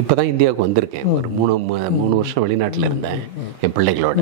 இப்போ தான் இந்தியாவுக்கு வந்திருக்கேன். ஒரு 3 வருஷம் வெளிநாட்டில் இருந்தேன் என் பிள்ளைகளோட.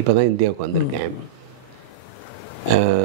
இப்போ தான் இந்தியாவுக்கு வந்திருக்கேன்.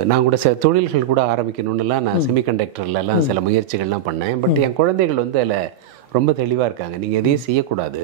நான் கூட சில தொழில்கள் கூட ஆரம்பிக்கணுன்னுலாம் நான் செமிகண்டக்டர்லாம் சில முயற்சிகள்லாம் பண்ணேன். பட் என் குழந்தைகள் வந்து அதில் ரொம்ப தெளிவாக இருக்காங்க. நீங்கள் எதையும் செய்யக்கூடாது,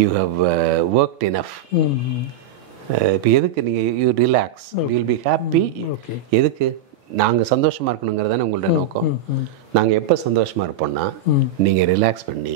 யூ ஹவ் ஒர்க்ட் இனஃப். இப்போ எதுக்கு நீங்கள் you relax, will be happy. எதுக்கு நாங்கள் சந்தோஷமாக இருக்கணுங்கிறது தானே உங்களோட நோக்கம். நாங்கள் எப்போ சந்தோஷமாக இருப்போம்னா நீங்கள் ரிலாக்ஸ் பண்ணி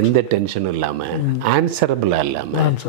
எந்த டென்ஷனும் இல்லாமல், ஆன்சரபிளாக இல்லாமல்,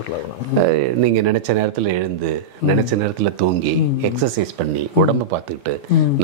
நீங்கள் நினச்ச நேரத்தில் எழுந்து நினச்ச நேரத்தில் தூங்கி எக்ஸசைஸ் பண்ணி உடம்பை பார்த்துக்கிட்டு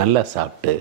நல்லா சாப்பிட்டு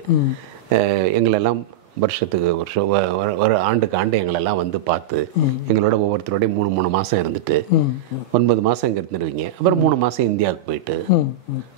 எங்களெல்லாம் வருஷத்துக்கு வருஷம் ஒரு ஆண்டுக்கு ஆண்டு எங்களெல்லாம் வந்து பார்த்து எங்களோட ஒவ்வொருத்தரோடய 3 மாதம் இருந்துட்டு 9 மாதம் இங்கே இருந்துடுவீங்க. அப்புறம் 3 மாதம் இந்தியாவுக்கு போயிட்டு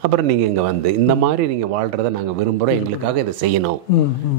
அப்புறம் நீங்கள் இங்கே வந்து இந்த மாதிரி நீங்கள் வாழ்கிறத நாங்கள் விரும்புகிறோம், எங்களுக்காக இதை செய்யணும்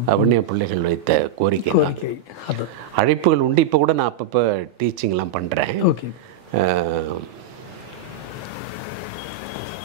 அப்படின்னு என் பிள்ளைகள் வைத்த கோரிக்கை தான். அழைப்புகள் உண்டு. இப்போ கூட நான் அப்பப்போ டீச்சிங்லாம் பண்ணுறேன்.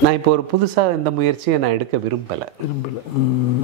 நான் இப்போ ஒரு புதுசாக இந்த முயற்சியை நான் எடுக்க விரும்பலை.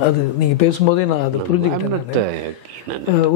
அது நீங்கள் பேசும்போதே நான் அதை புரிஞ்சுக்கிட்டேன்.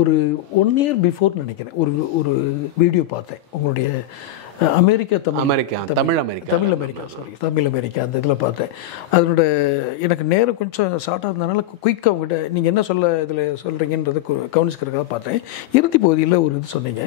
ஒரு 1 year பிஃபோர் நினைக்கிறேன் ஒரு வீடியோ பார்த்தேன் உங்களுடைய தமிழ் அமெரிக்கா அந்த இதில் பார்த்தேன். அதனோட எனக்கு நேரம் கொஞ்சம் ஷார்ட்டாக இருந்ததுனால குயிக்காக உங்கள்கிட்ட நீங்கள் என்ன இதில் சொல்கிறீங்கன்றதை கவனிச்சுக்கிறதுக்காக பார்த்தேன். இறுதி பகுதியில் ஒரு இது சொன்னீங்க,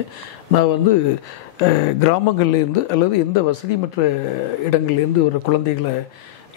நான் வந்து கிராமங்கள்லேருந்து அல்லது எந்த வசதிமற்ற இடங்கள்லேருந்து ஒரு குழந்தைகளை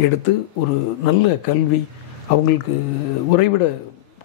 எடுத்து ஒரு நல்ல கல்வி அவங்களுக்கு உறைவிட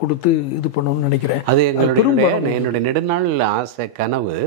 கொடுத்து இது பண்ணணும்னு நினைக்கிறேன். அது என்னுடைய நெடுநாள் ஆசை, கனவு.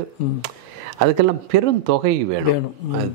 அதுக்கெல்லாம் பெரும் தொகை வேணும். அது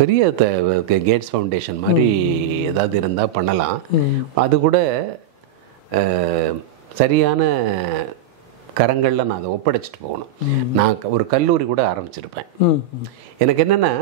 பெரிய கேட்ஸ் ஃபவுண்டேஷன் மாதிரி ஏதாவது இருந்தால் பண்ணலாம். அது கூட சரியான கரங்களில் நான் அதை ஒப்படைச்சிட்டு போகணும். நான் ஒரு கல்லூரி கூட ஆரம்பிச்சிருப்பேன். எனக்கு என்னென்னா,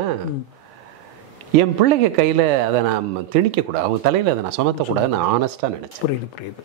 என் பிள்ளைங்க கையில் அதை நான் திணிக்கக்கூடாது, அவங்க தலையில் அதை நான் சுமத்தக்கூடாது. நான் ஆனஸ்ட்டாக நினச்சேன். புரியுது.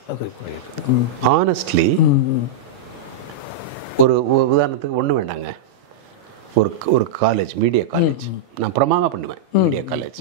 ஆனஸ்ட்லி ஒரு உதாரணத்துக்கு ஒன்றும் வேண்டாங்க, ஒரு காலேஜ், மீடியா காலேஜ் நான் பிரமாதமாக பண்ணுவேன். மீடியா காலேஜ்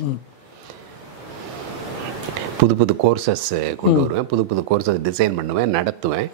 புது கோர்சஸ் கொண்டு வருவேன், புது கோர்சஸ் டிசைன் பண்ணுவேன், நடத்துவேன்.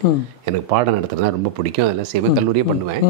எனக்கு பாடம் நடத்துறதுனா ரொம்ப பிடிக்கும், அதெல்லாம் செய்வேன். கல்லூரியே பண்ணுவேன்.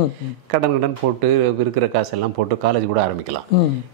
கடன் போட்டு இருக்கிற காசெல்லாம் போட்டு காலேஜ் கூட ஆரம்பிக்கலாம்.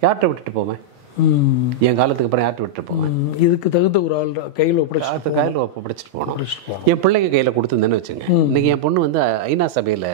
யார்கிட்ட விட்டுட்டு போவேன்? என் காலத்துக்கு அப்புறம் யார்கிட்ட விட்டுட்டு போவேன்? இதுக்கு தகுந்த ஒரு ஆள் கையில் ஒப்படைச்சிட்டு போனோம். என் பிள்ளைங்க கையில் கொடுத்துருந்தேன்னு வச்சுங்க. இன்னைக்கு என் பொண்ணு வந்து ஐநா சபையில்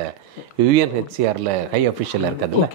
UNHCRல ஹை அஃபிஷியலாக இருக்காதுல்ல,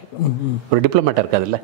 ஒரு டிப்ளமேட்டாக இருக்காதுல்ல.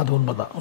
அது உண்மைதான்.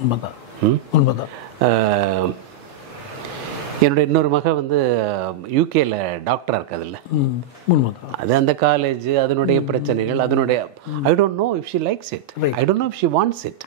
என்னோட இன்னொரு மக வந்து UK டாக்டராக இருக்காதுல்ல. அது அந்த காலேஜ், அதனுடைய பிரச்சனைகள், அதனுடைய I don't know if she likes it, I don't know if she wants it.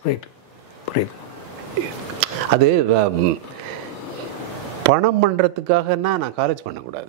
அது பணம் பண்ணுறதுக்காகனா நான் காலேஜ் பண்ணக்கூடாது.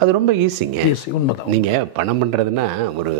அது ரொம்ப ஈஸிங்க. உண்மைதான். நீங்கள் பணம் பண்ணுறதுன்னா ஒரு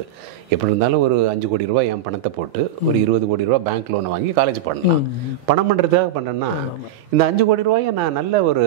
எப்படி இருந்தாலும் ஒரு 5 கோடி ரூபாய் என் பணத்தை போட்டு ஒரு 20 கோடி ரூபா பேங்க் லோனை வாங்கி காலேஜ் பண்ணலாம். பணம் பண்ணுறதுக்காக பண்ணுறேன்னா இந்த 5 கோடி ரூபாயை நான் நல்ல ஒரு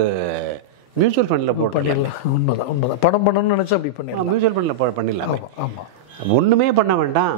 மியூச்சுவல் ஃபண்டில் போட்டு பண்ணிடலாம். உண்மைதான். பணம் பண்ணணும்னு நினச்சா அப்படி பண்ணிடலாம். மியூச்சுவல் ஃபண்டில் பண்ணிடலாம். ஆமாம், ஒன்றுமே பண்ண வேண்டாம்.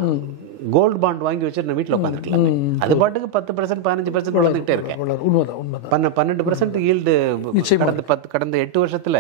கோல்டு பாண்ட் வாங்கி வச்சுட்டு நான் வீட்டில் உட்காந்துருக்கலாம். அது பாட்டுக்கு 10% 15% வளர்ந்துகிட்டே இருக்கேன். 12% ஈல்டு கடந்த 8 வருஷத்துல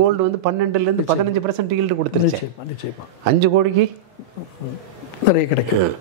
கோல்டு வந்து 12% 15% ஈல்டு கொடுத்துருச்சு. 5 கோடிக்கு நிறைய கிடைக்கும்.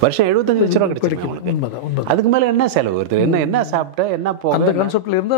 வருஷம் 75 லட்ச ரூபா கிடைக்கும். அதுக்கு மேல என்ன செலவு வருது? என்ன சாப்பிட்ட, என்ன போக, அந்த கான்செப்ட்ல இருந்து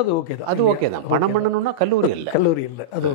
அது ஓகே தான். பணம் பண்ணணும்னா கல்லூரி இல்லை. அது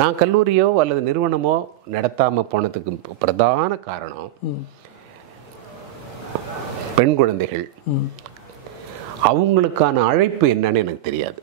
நான் கல்லூரியோ அல்லது நிறுவனமோ நடத்தாம போனதுக்கு பிரதான காரணம் பெண் குழந்தைகள் அவங்களுக்கான அழைப்பு என்னன்னு எனக்கு தெரியாது.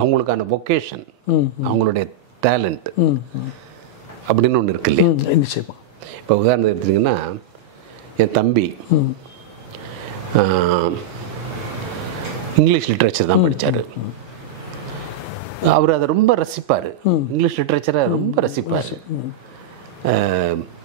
அவங்களுக்கான வொகேஷன், அவங்களுடைய டேலண்ட் அப்படின்னு ஒன்று இருக்கு இல்லையா? இப்போ உதாரணத்துக்கு எடுத்தீங்கன்னா, என் தம்பி இங்கிலீஷ் லிட்ரேச்சர் தான் படித்தார். அவர் அதை ரொம்ப ரசிப்பார். இங்கிலீஷ் லிட்ரேச்சரை ரொம்ப ரசிப்பார்.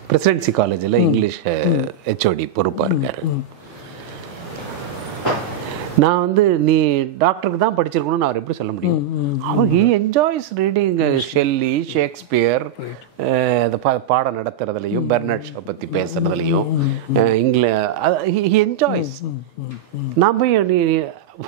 பிரசிடென்சி காலேஜில் இங்கிலீஷ் HOD பொறுப்பாக இருக்கார். நான் வந்து நீ டாக்டருக்கு தான் படிச்சிருக்கணும்னு அவர் எப்படி சொல்ல முடியும்? அவர் he enjoys reading Shelley, Shakespeare, அந்த பாடம் நடத்துறதுலையும் பெர்னாட் ஷா பற்றி பேசுறதுலையும் ஹி என்ஜாய்ஸ். நான் போய் நீ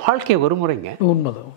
வாழ்க்கையை ஒரு முறைங்க. உண்மைதான்.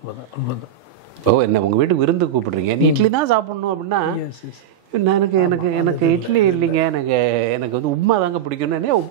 ஓ, என்ன உங்கள் வீட்டுக்கு விருந்து கூப்பிடுறீங்க, நீ இட்லி தான் சாப்பிடணும் அப்படின்னா, எனக்கு இட்லி இல்லைங்க, எனக்கு வந்து உப்மா தாங்க பிடிக்கணும்.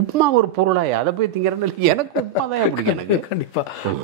உப்மா ஒரு பொருளாயா, அதை போய் திங்கிறேன்னு இல்லை, எனக்கு உப்மா தான் பிடிக்கும். எனக்கு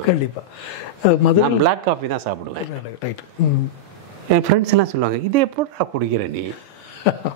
கண்டிப்பாக நான் பிளாக் காஃபி தான் சாப்பிடுவேன். என் ஃப்ரெண்ட்ஸ் எல்லாம் சொல்லுவாங்க, இதே எப்படா குடிக்கிற நீ,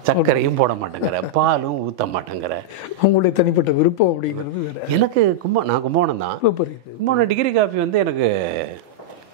சர்க்கரையும் போட மாட்டேங்கிற, பாலும் ஊற்ற மாட்டேங்கிற. உங்களுடைய தனிப்பட்ட விருப்பம் அப்படிங்கிறது வேறு. எனக்கு நான் கும்பகோணம் தான். கும்பகோணம் டிகிரி காஃபி வந்து எனக்கு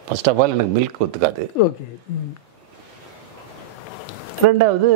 ஃபர்ஸ்ட் ஆஃப் ஆல் எனக்கு மில்க் ஒத்துக்காது. ஓகே. ரெண்டாவது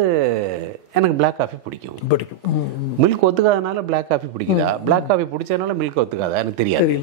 எனக்கு பிளாக் காஃபி பிடிக்கும். மில்க் ஒத்துக்காதனால பிளாக் காஃபி பிடிக்குதா, பிளாக் காஃபி பிடிச்சதுனால மில்க் ஒத்துக்காதா எனக்கு தெரியாது.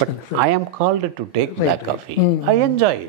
But I am called to take black coffee. I enjoy,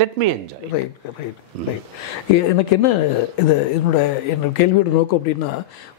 let me enjoy. எனக்கு என்ன என்னோட கேள்வியோட நோக்கம் அப்படின்னா,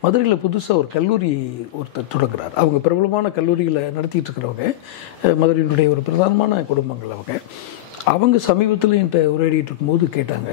மதுரையில் புதுசாக ஒரு கல்லூரி ஒருத்தர் தொடங்குறார். அவங்க பிரபலமான கல்லூரிகளை நடத்திட்டு இருக்கிறவங்க, மதுரையினுடைய ஒரு பிரதானமான குடும்பங்கள் அவங்க சமீபத்தில் என்கிட்ட உரையாடிட்டு இருக்கும்போது கேட்டாங்க,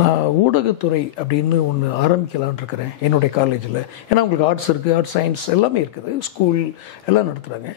நான் ஊடகத்துறை அப்படின்னு ஒன்று ஆரம்பிக்கலான்னு இருக்கிறேன் என்னுடைய காலேஜில். ஏன்னா உங்களுக்கு ஆர்ட்ஸ் இருக்குது, ஆர்ட்ஸ் சயின்ஸ் எல்லாமே இருக்குது, ஸ்கூல் எல்லாம் நடத்துகிறாங்க.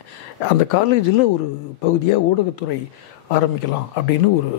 அந்த காலேஜில் ஒரு பகுதியாக ஊடகத்துறை ஆரம்பிக்கலாம் அப்படின்னு ஒரு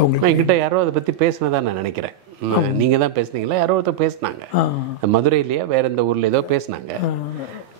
அவங்களுக்கு என்கிட்ட யாரோ அதை பற்றி பேசினதா நான் நினைக்கிறேன். நீங்கள் தான் பேசுனீங்களா? யாரோ ஒருத்தர் பேசினாங்க, மதுரையிலேயே வேற எந்த ஊரில் ஏதோ பேசினாங்க.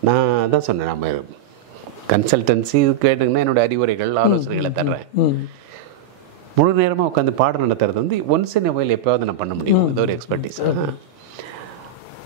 நான் அதான் சொன்னேன், நம்ம கன்சல்டன்சி கேட்டுங்கன்னா என்னோடய அறிவுரைகள் ஆலோசனைகளை தர்றேன். முழு நேரமாக உட்காந்து பாடம் நடத்துறது வந்து ஒன்ஸ் இன் வயல் எப்போயாவது நான் பண்ண முடியும், ஏதோ ஒரு எக்ஸ்பர்டீஸ்.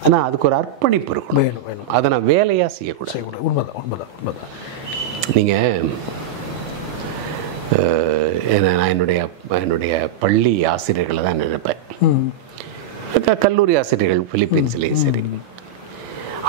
ஆனால் அதுக்கு ஒரு அர்ப்பணிப்பு இருக்கும், வேணும். அதை நான் வேலையாக செய்யக்கூடாது. உண்மைதான். நீங்கள் நான் என்னுடைய பள்ளி ஆசிரியர்களை தான் நினைப்பேன், கல்லூரி ஆசிரியர்கள் பிலிப்பீன்ஸ்லேயும் சரி,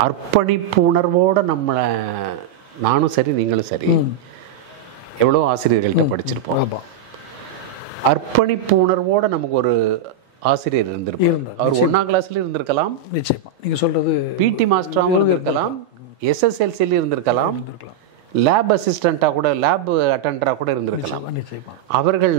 அர்ப்பணிப்பு உணர்வோடு நம்மளை, நானும் சரி நீங்களும் சரி, எவ்வளோ ஆசிரியர்கள்ட்ட படிச்சிருப்போம். அர்ப்பணிப்பு உணர்வோடு நமக்கு ஒரு ஆசிரியர் இருந்திருப்பார். அவர் 1ஆம் கிளாஸ்ல இருந்திருக்கலாம், நிச்சயமா நீங்கள் சொல்கிறது பிடி மாஸ்டராகவும் இருந்திருக்கலாம், எஸ்எஸ்எல்சியில் இருந்திருக்கலாம், லேப் அசிஸ்டண்ட்டாக கூட, லேப் அட்டெண்டராக கூட இருந்திருக்கலாம். அவர்கள்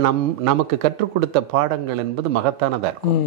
நமக்கு கற்றுக் கொடுத்த பாடங்கள் என்பது மகத்தானதாக இருக்கும்.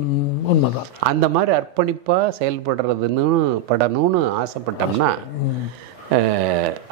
உண்மைதான். அந்த மாதிரி அர்ப்பணிப்பாக படணும்னு ஆசைப்பட்டோம்னா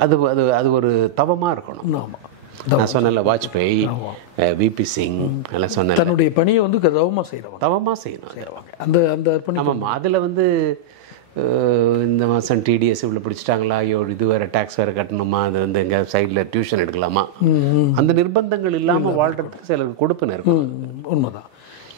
அது அது அது ஒரு தவமாக இருக்கணும். ஆமாம், நான் சொன்னல வாஜ்பாய், விபி சிங் எல்லாம் சொன்னேன், தன்னுடைய பணியை வந்து தவமாக செய்யணும். அந்த அர்ப்பணிப்பு. ஆமாம், அதில் வந்து இந்த மாதம் டிடிஎஸ் இவ்வளோ பிடிச்சிட்டாங்களா, ஐயோ இது வேறு டேக்ஸ் வேறு கட்டணுமா, அது வந்து எங்கே சைடில் டியூஷன் எடுக்கலாமா, அந்த நிர்பந்தங்கள் இல்லாமல் வாழ்கிறதுக்கு சிலருக்கு கொடுப்பன இருக்கும். உண்மைதான்.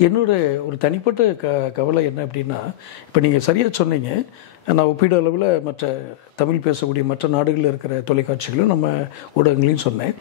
என்னோட ஒரு தனிப்பட்ட கவலை என்ன அப்படின்னா, இப்போ நீங்கள் சரியாக சொன்னீங்க, நான் ஒப்பீடு அளவில் மற்ற தமிழ் பேசக்கூடிய மற்ற நாடுகளில் இருக்கிற தொலைக்காட்சிகளும் நம்ம ஊடகங்களையும் சொன்னேன்.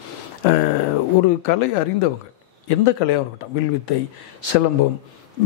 ஒரு கலை அறிந்தவங்க, எந்த கலையாக இருக்கட்டும், வில்வித்தை, சிலம்பம்,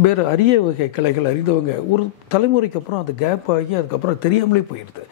வேறு அரிய வகை கலைகள் அறிந்தவங்க ஒரு தலைமுறைக்கு அப்புறம் அது கேப் ஆகி அதுக்கப்புறம் தெரியாமலே போயிடுது.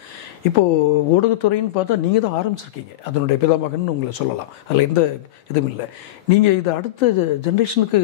இப்போது ஊடகத்துறைன்னு பார்த்தா நீங்கள் தான் ஆரம்பிச்சிருக்கீங்க, அதனுடைய பிதாமகன்னு உங்களை சொல்லலாம், அதில் எந்த இதுவும் இல்லை. நீங்கள் இது அடுத்த ஜென்ரேஷனுக்கு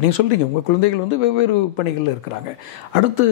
நீங்கள் சொல்கிறீங்க, உங்கள் குழந்தைகள் வந்து வெவ்வேறு பணிகளில் இருக்கிறாங்க, அடுத்த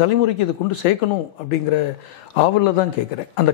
தலைமுறைக்கு இதை கொண்டு சேர்க்கணும் அப்படிங்கிற ஆவலில் தான் கேட்குறேன். அந்த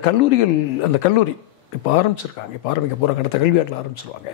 கல்லூரி இப்போ ஆரம்பிச்சிருக்காங்க, இப்போ ஆரம்பிக்க போகிறாங்க, அடுத்த கல்வியாட்டில் ஆரம்பிச்சிருவாங்க.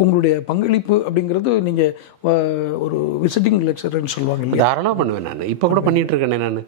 உங்களுடைய பங்களிப்பு அப்படிங்கிறது நீங்கள் ஒரு விசிட்டிங் லெக்சரர்னு சொல்லுவாங்க இல்லையா? தாராளமாக பண்ணுவேன். நான் இப்போ கூட பண்ணிகிட்டு இருக்கேன். நான்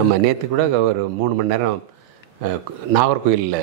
நம்ம நேற்று கூட ஒரு 3 மணி நேரம் நாகர்கோயிலில்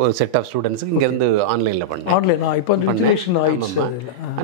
ஒரு செட் ஆஃப் ஸ்டூடெண்ட்ஸுக்கு இங்கேருந்து ஆன்லைனில் பண்ணேன். இப்போ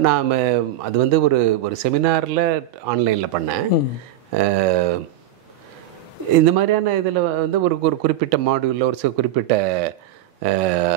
நான் அது வந்து ஒரு செமினாரில் ஆன்லைனில் பண்ணேன். இந்த மாதிரியான இதில் வந்து ஒரு குறிப்பிட்ட மாடியூலில் ஒரு குறிப்பிட்ட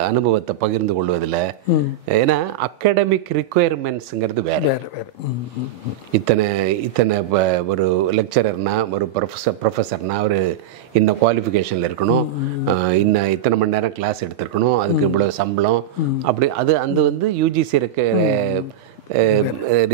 அனுபவத்தை பகிர்ந்து கொள்வதில், ஏன்னா அகாடமிக் ரிக்குயர்மெண்ட்ஸுங்கிறது வேறு. இத்தனை ஒரு லெக்சரர்னா, ஒரு ப்ரொஃபஸர்னா ஒரு இன்னும் குவாலிஃபிகேஷனில் இருக்கணும், இத்தனை மணி நேரம் கிளாஸ் எடுத்துருக்கணும், அதுக்கு இவ்வளோ சம்பளம், அப்படி அது வந்து யூஜிசி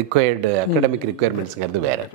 ரிக்குயர்டு அகாடமிக் ரிக்குயர்மெண்ட்ஸுங்கிறது வேறு.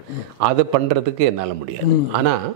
அதை பண்ணுறதுக்கு என்னால் முடியாது. ஆனால்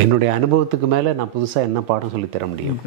என்னுடைய அனுபவத்துக்கு மேலே நான் புதுசாக என்ன பாடம் சொல்லித்தர முடியும்,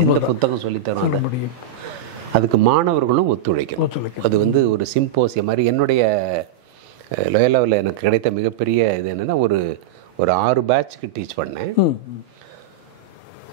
எந்த புத்தகம் சொல்லித்தர முடியும், அதுக்கு மாணவர்களும் ஒத்துழைக்கணும். அது வந்து ஒரு சிம்போசியம் மாதிரி. என்னுடைய லோயலாவில் எனக்கு கிடைத்த மிகப்பெரிய இது என்னென்னா, ஒரு 6 பேட்சுக்கு டீச் பண்ணேன்.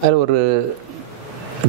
அதில் ஒரு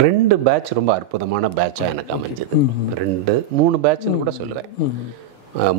2 பேட்ச் ரொம்ப அற்புதமான பேட்சாக எனக்கு அமைஞ்சது. 2-3 பேட்ச்னு கூட சொல்லுவேன்.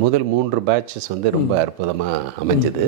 முதல் 3 பேட்சஸ் வந்து ரொம்ப அற்புதமாக அமைஞ்சது.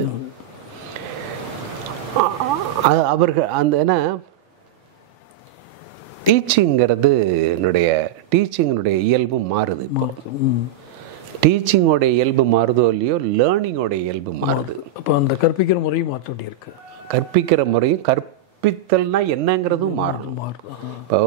அவர்கள் ஏன்னா டீச்சிங்கினுடைய இயல்பும் மாறுது. இப்போ டீச்சிங்கோட இயல்பு மாறுதோ இல்லையோ, லேர்னிங்கோட இயல்பு மாறுது. அப்போ அந்த கற்பிக்கிற முறையும் மாற்ற வேண்டி இருக்கு. கற்பிக்கிற முறையும், கற்பித்தல்னா என்னங்கிறதும் மாறுது. இப்போ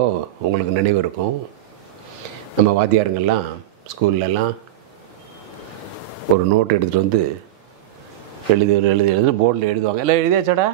உங்களுக்கு நினைவு இருக்கும், நம்ம வாத்தியாருங்கெல்லாம் ஸ்கூல்லலாம் ஒரு நோட் எடுத்துகிட்டு வந்து எழுதி போர்டில் எழுதுவாங்க. எல்லாம் எழுதியாச்சாடா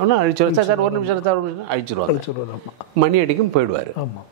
ஆனால் அழிச்சிருவோம் சார், 1 நிமிஷம் சார், 1 நிமிஷம் அழிச்சிருவாங்க. மணி அடிக்கும் போயிடுவார். ஆமாம்.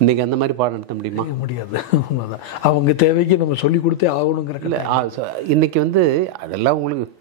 இன்றைக்கி அந்த மாதிரி பாடம் நடத்த முடியுமா? முடியாது. உண்மைதான். அவங்க தேவைக்கு நம்ம சொல்லி கொடுத்தே ஆகணுங்கிறதுல இன்றைக்கி வந்து அதெல்லாம் உங்களுக்கு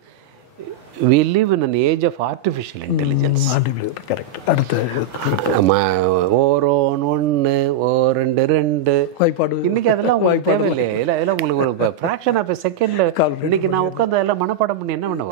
we live in an age of artificial intelligence. Correct. அடுத்து ஓரோன் 1 2 2 வாய்ப்பாடு இன்றைக்கி அதெல்லாம் உங்களுக்கு தேவையில்லையே. இதெல்லாம் உங்களுக்கு ஒரு ஃப்ராக்ஷன் ஆஃப் எ செகண்டில் இன்றைக்கி நான் உட்காந்து அதெல்லாம் மனப்பாடம் பண்ணி என்ன பண்ண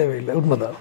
தேவையில்லை. உண்மைதான்.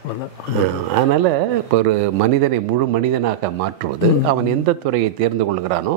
அதனால் இப்போ ஒரு மனிதனை முழு மனிதனாக மாற்றுவது, அவன் எந்த துறையை தேர்ந்து கொள்கிறானோ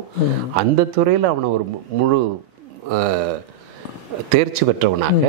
அந்த துறையில் அவனை ஒரு முழு தேர்ச்சி பெற்றவனாக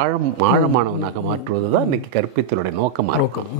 ஆழமானவனாக மாற்றுவது தான் இன்னைக்கு கற்பித்தலுடைய நோக்கமாக இருக்கும்.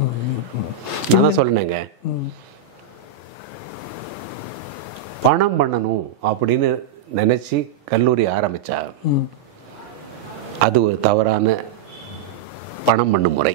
நான் தான் சொன்னேங்க, பணம் பண்ணணும் அப்படின்னு நினச்சி கல்லூரி ஆரம்பித்தா அது ஒரு தவறான பணம் பண்ணும் முறை.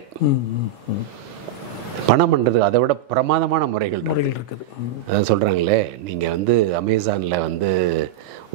பணம் பண்ணுறதுக்கு அதை விட பிரமாதமான முறைகள் இருக்குது. அதான் சொல்கிறாங்களே, நீங்கள் வந்து அமேசானில் வந்து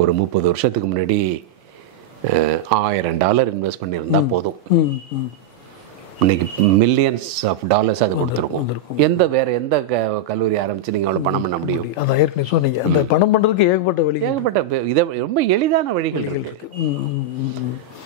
ஒரு 30 வருஷத்துக்கு முன்னாடி $1000 இன்வெஸ்ட் பண்ணியிருந்தால் போதும், இன்னைக்கு $மில்லியன்ஸ் அது கொடுத்துருக்கும். வேறு எந்த கல்லூரி ஆரம்பித்து நீங்கள் அவ்வளோ பணம் பண்ண முடியும்? அதான் ஏற்கனவே சொன்னீங்க, அந்த பணம் பண்ணுறதுக்கு ஏகப்பட்ட இதை ரொம்ப எளிதான வழிகள் இருக்கு.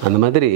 அந்த மாதிரி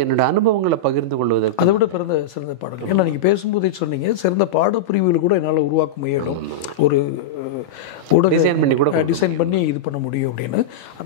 என்னோட அனுபவங்களை பகிர்ந்து கொள்வதற்கு அதை விட சிறந்த பாடல்கள். ஏன்னா நீங்கள் பேசும்போதே சொன்னீங்க, சிறந்த பாடப்பிரிவுகள் கூட என்னால் உருவாக்க முயலும், ஒரு டிசைன் பண்ணி இது பண்ண முடியும் அப்படின்னு.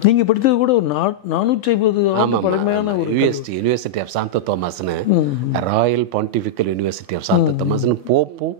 நீங்கள் படித்தது கூட ஒரு 450 பழமையான ஒரு யூனிவர்சிட்டி ஆஃப் சாந்தோ தோமஸ்னு, royal pontifical university of Santo தோமஸ்னு போப்பும்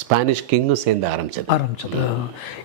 ஸ்பானிஷ் கிங்கும் சேர்ந்து ஆரம்பிச்சது.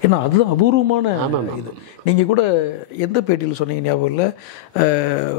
ஏன்னா அதுதான் அபூர்வமான இது. நீங்கள் கூட எந்த பேட்டியில் சொன்னீங்க ஞாபகம் இல்லை,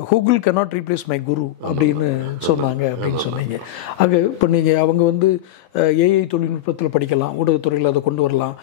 கூகுள் cannot replace my குரு அப்படின்னு சொன்னாங்க அப்படின்னு சொன்னீங்க. ஆக இப்போ நீங்கள் அவங்க வந்து ஏஐ தொழில்நுட்பத்தில் படிக்கலாம், ஊடகத்துறையில் அதை கொண்டு வரலாம்,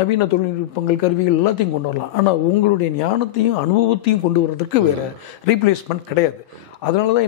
நவீன தொழில்நுட்பங்கள் கருவிகள் எல்லாத்தையும் கொண்டு வரலாம். ஆனால் உங்களுடைய ஞானத்தையும் அனுபவத்தையும் கொண்டு வர்றதுக்கு வேறு ரீப்ளேஸ்மெண்ட் கிடையாது. அதனால தான்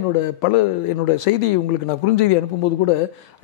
என்னோட செய்தி உங்களுக்கு நான் குறுஞ்செய்தி அனுப்பும்போது கூட,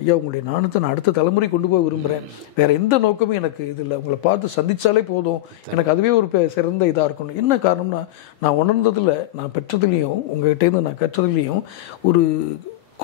ஐயா உங்களுடைய ஞானத்தை நான் அடுத்த தலைமுறை கொண்டு போய் விரும்புகிறேன், வேறு எந்த நோக்கமும் எனக்கு இது இல்லை, உங்களை பார்த்து சந்தித்தாலே போதும், எனக்கு அதுவே ஒரு சிறந்த இதாக இருக்கணும். என்ன காரணம்னா, நான் உணர்ந்ததில், நான் பெற்றதுலேயும் உங்கள்கிட்டேருந்து நான் கற்றதுலேயும் ஒரு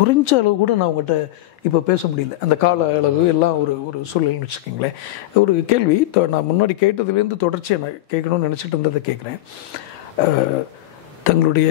குறைஞ்ச அளவு கூட நான் உங்கள்கிட்ட இப்போ பேச முடியல. அந்த கால அளவு எல்லாம் ஒரு சூழ்நிலைன்னு வச்சுக்கோங்களேன். ஒரு கேள்வி நான் முன்னாடி கேட்டதுலேருந்து தொடர்ச்சியாக நான் கேட்கணும்னு நினச்சிட்டு இருந்ததை கேட்குறேன். தங்களுடைய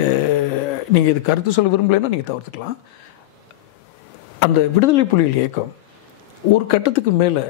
நீங்கள் இது கருத்து சொல்ல விரும்பலைன்னா நீங்கள் தவிர்த்துக்கலாம். அந்த விடுதலை புலிகள் இயக்கம் ஒரு கட்டத்துக்கு மேலே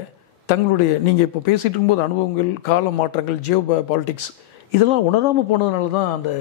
தங்களுடைய, நீங்கள் இப்போ பேசிகிட்டு இருக்கும்போது அனுபவங்கள், கால மாற்றங்கள், ஜியோ பாலிட்டிக்ஸ் இதெல்லாம் உணராமல் போனதுனால தான் அந்த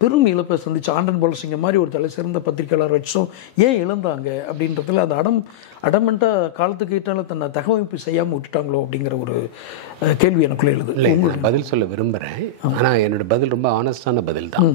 பெரும் இழப்பை சந்திச்சு ஆண்டன் பாலசிங்கம் மாதிரி ஒரு தலை சிறந்த பத்திரிகையாளர் வச்சும் ஏன் இழந்தாங்க அப்படின்றதுல அந்த அடமெண்ட்டாக காலத்துக்கு ஏற்றால தன்னை தகவமைப்பு செய்யாமல் விட்டுட்டாங்களோ அப்படிங்கிற ஒரு கேள்வி எனக்குள்ளே எழுது. இல்லை, பதில் சொல்ல விரும்புகிறேன், ஆனால் என்னோட பதில் ரொம்ப ஆனஸ்டான பதில் தான்.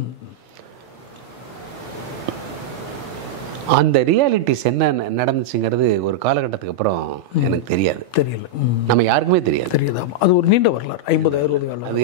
அந்த ரியாலிட்டிஸ் என்ன நடந்துச்சுங்கிறது ஒரு காலகட்டத்துக்கு அப்புறம் எனக்கு தெரியல, நம்ம யாருக்குமே தெரியாது. அது ஒரு நீண்ட வரலாறு, 50-60 காலம். அது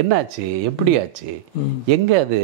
என்னாச்சு, எப்படி ஆச்சு, எங்கே அது.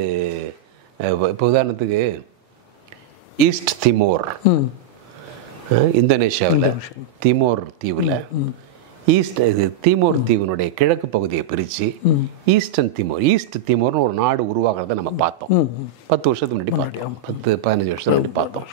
இப்போ உதாரணத்துக்கு ஈஸ்ட் திமோர், இந்தோனேஷியாவில் திமோர் தீவில் தீமோர் தீவினுடைய கிழக்கு பகுதியை பிரித்து ஈஸ்ட் திமோர்னு ஒரு நாடு உருவாகிறத நம்ம பார்த்தோம். 10 வருஷத்துக்கு முன்னாடி பார்த்தோம், 10-15 வருஷத்துக்கு முன்னாடி பார்த்தோம்.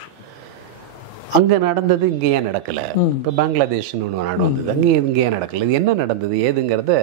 அங்கே நடந்தது இங்கே ஏன் நடக்கலை? இப்போ பங்களாதேஷ்னு ஒரு நாடு வந்தது, இங்கே ஏன் நடக்கலை? இது என்ன நடந்தது ஏதுங்கிறத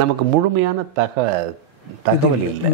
நமக்கு முழுமையான தகவல் இல்லை.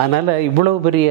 அதனால் இவ்வளவு பெரிய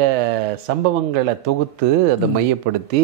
சம்பவங்களை தொகுத்து அதை மையப்படுத்தி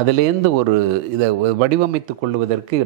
அதுலேருந்து இதை வடிவமைத்து கொள்வதற்கு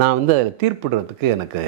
நான் அதில் தீர்ப்பிடுறதுக்கு எனக்கு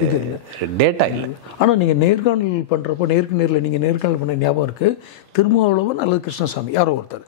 டேட்டா இல்லை. ஆனால் நீங்கள் நேர்காணல் பண்ணுறப்போ நேரில் நீங்கள் நேர்காணல் பண்ண ஞாபகம் இருக்குது, திருமாவளவன் அல்லது கிருஷ்ணசாமி யாரோ ஒருத்தர்,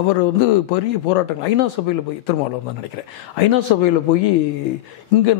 அவர் பெரிய போராட்டங்கள் ஐநா சபையில் போய், திருமாவளவன் தான் நினைக்கிறேன், ஐநா சபையில் போய் இங்கே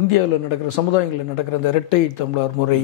இந்தியாவில் நடக்கிற சமுதாயங்களில் நடக்கிற இந்த இரட்டை தமிழர் முறை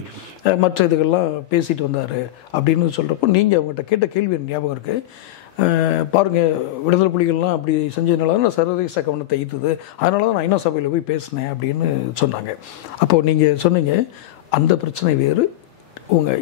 மற்ற இதுகள்லாம் பேசிட்டு வந்தார் அப்படின்னு சொல்கிறப்போ நீங்கள் அவங்ககிட்ட கேட்ட கேள்வி ஞாபகம் இருக்குது. பாருங்கள், விடுதலை புலிகள்லாம் அப்படி செஞ்சதுனால தான் சர்வதேச கவனத்தை ஈர்த்துது, அதனால தான் நான் ஐநா சபையில் போய் பேசினேன் அப்படின்னு சொன்னாங்க. அப்போது நீங்கள் சொன்னீங்க அந்த பிரச்சனை வேறு,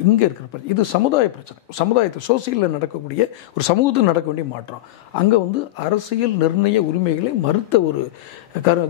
இங்கே இருக்கிற பிரச்சனை இது சமுதாய பிரச்சனை, சமுதாயத்தில் சோசியலில் நடக்கக்கூடிய ஒரு சமூகத்தில் நடக்க வேண்டிய மாற்றம். அங்கே அரசியல் நிர்ணய உரிமைகளை மறுத்த ஒரு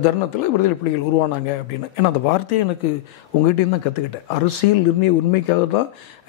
தருணத்தில் விடுதலை புலிகள் உருவானாங்க அப்படின்னு. ஏன்னா அந்த வார்த்தையை எனக்கு உங்கள்கிட்ட தான் கற்றுக்கிட்டேன். அரசியல் நிர்ணய உரிமைக்காக தான்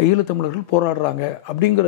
ஈழத்தமிழர்கள் போராடுறாங்க அப்படிங்கிற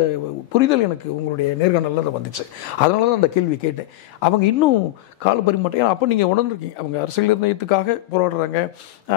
புரிதல் எனக்கு உங்களுடைய நேர்காணலில் தான் வந்துச்சு. அதனால தான் அந்த கேள்வி கேட்டேன். அவங்க இன்னும் கால பரிமாற்றம், ஏன்னா அப்போ நீங்கள் உணர்ந்துருக்கீங்க அவங்க அரசியல் நிர்ணயத்துக்காக போராடுறாங்க,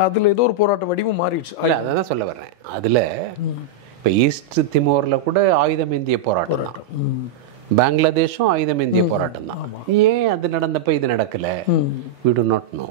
அதில் ஏதோ ஒரு போராட்ட வடிவம் மாறிடுச்சு. அதை தான் சொல்ல வர்றேன். அதில் இப்போ ஈஸ்ட் திமோரில் கூட ஆயுதமேந்திய போராட்டம் தான், பங்களாதேஷும் ஆயுதமேந்திய போராட்டம் தான். ஏன் அது நடந்தப்போ இது நடக்கலை? we do not know.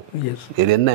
இது என்ன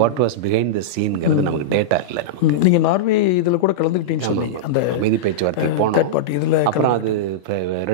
வாட் வாஸ் பிஹைண்ட் த சீன்ங்கிறது நமக்கு டேட்டா இல்லை. நமக்கு நீங்கள் நார்வே இதில் கூட கலந்துக்கிட்டீங்கன்னு சொன்னீங்க, அந்த அமைதி பேச்சுவார்த்தைக்கு போனோம். இதில் அப்புறம் அது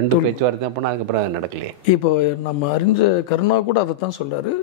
2 பேச்சுவார்த்தை போனால் அதுக்கப்புறம் அது நடக்கலையே. இப்போ நம்ம அறிஞ்ச கருணா கூட அதை தான் சொல்கிறாரு,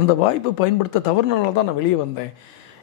அந்த வாய்ப்பை பயன்படுத்த தவறுனால தான் நான் வெளியே வந்தேன்,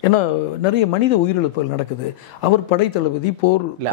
ஏன்னா நிறைய மனித உயிரிழப்புகள் நடக்குது. அவர் படைத்தளபதி போர் இல்லை,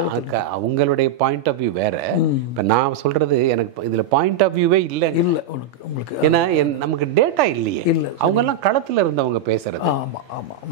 அவங்களுடைய பாயிண்ட் ஆஃப் வியூ வேறு. இப்போ நான் சொல்கிறது எனக்கு இதில் பாயிண்ட் ஆஃப் வியூவே இல்லை. இல்லை உங்களுக்கு ஏன்னா நமக்கு டேட்டா இல்லையே. இல்லை, அவங்கெல்லாம் களத்தில் இருந்தவங்க பேசுகிறது. ஆமாம் ஆமாம்.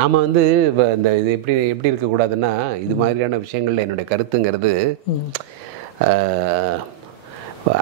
நாம் வந்து இந்த இது எப்படி இருக்கக்கூடாதுன்னா, இது மாதிரியான விஷயங்களில் என்னுடைய கருத்துங்கிறது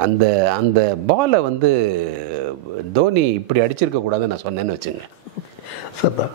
அந்த அந்த பாலை வந்து தோனி இப்படி அடிச்சிருக்கக்கூடாதுன்னு நான் சொன்னேன்னு வச்சுங்க. சரிதான்.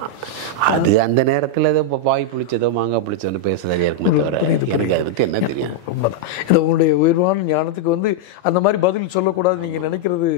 அது அந்த நேரத்தில் ஏதோ பாய் புளிச்சதோ மாங்காய் புளிச்சதோ பேசுறதே இருக்குமே தவிர எனக்கு அதை பற்றி என்ன தெரியும். உண்மைதான். இதை உங்களுடைய உயர்வான ஞானத்துக்கு வந்து அந்த மாதிரி பதில் சொல்லக்கூடாது நீங்கள் நினைக்கிறது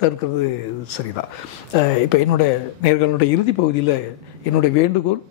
தவிர்க்கிறது சரிதான். இப்போ என்னுடைய நேர்களுடைய இறுதி பகுதியில் என்னுடைய வேண்டுகோள்,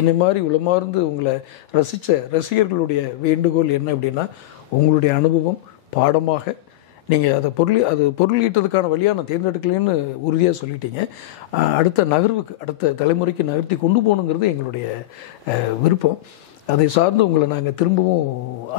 என்னை மாதிரி உளமார்ந்து உங்களை ரசித்த ரசிகர்களுடைய வேண்டுகோள் என்ன அப்படின்னா, உங்களுடைய அனுபவம் பாடமாக நீங்கள் அதை பொருள் ஈட்டதுக்கான வழியாக நான் தேர்ந்தெடுக்கலேன்னு உறுதியாக சொல்லிட்டீங்க. அடுத்த நகர்வுக்கு, அடுத்த தலைமுறைக்கு நகர்த்தி கொண்டு போகணுங்கிறது எங்களுடைய விருப்பம். அதை சார்ந்து உங்களை நாங்கள் திரும்பவும்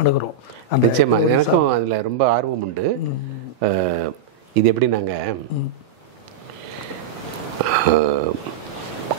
அணுகிறோம். அந்த நிச்சயமாக எனக்கும் அதில் ரொம்ப ஆர்வம் உண்டு. இது எப்படி நாங்கள்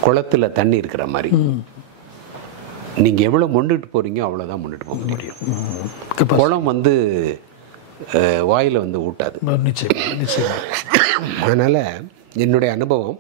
குளத்தில் தண்ணி இருக்கிற மாதிரி, நீங்கள் எவ்வளோ முன்னிட்டு போகிறீங்க அவ்வளோதான் முன்னிட்டு போக முடியும். குளம் வந்து வாயில் வந்து ஊட்டாது. நிச்சயம். அதனால் என்னுடைய அனுபவம்,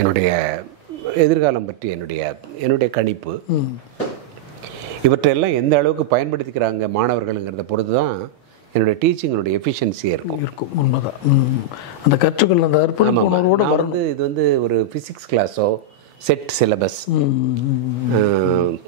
என்னுடைய எதிர்காலம் பற்றி என்னுடைய கணிப்பு, இவற்றையெல்லாம் எந்த அளவுக்கு பயன்படுத்திக்கிறாங்க மாணவர்களுங்கிறத பொறுத்து தான் என்னுடைய டீச்சிங்கனுடைய எஃபிஷியன்சியாக இருக்கும். உண்மைதான். அந்த கற்றுக்கொள்ள அந்த அர்ப்பணிப்போட வந்து இது வந்து ஒரு ஃபிசிக்ஸ் கிளாஸோ set syllabus,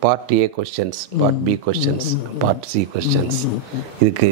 part A questions, part B questions, part C questions, இதுக்கு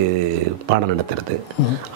பாடம் நடத்துறது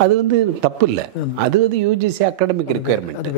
அது வந்து தப்பு இல்லை. அது வந்து யூஜிசி அகாடமிக் ரிக்குயர்மெண்ட்.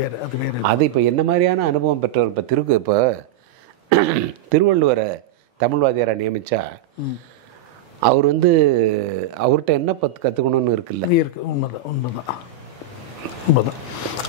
அது இப்போ என்ன மாதிரியான அனுபவம் பெற்றவர், இப்போ திருவள்ளுவரை தமிழ்வாதியாரை நியமித்தா அவர் வந்து அவர்கிட்ட என்ன கற்றுக்கணும்னு இருக்குல்ல. உண்மைதான்.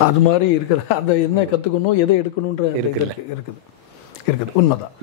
அது மாதிரி இருக்கிற அந்த என்ன கற்றுக்கணும், எதை எடுக்கணுன்ற இருக்குது. உண்மைதான்.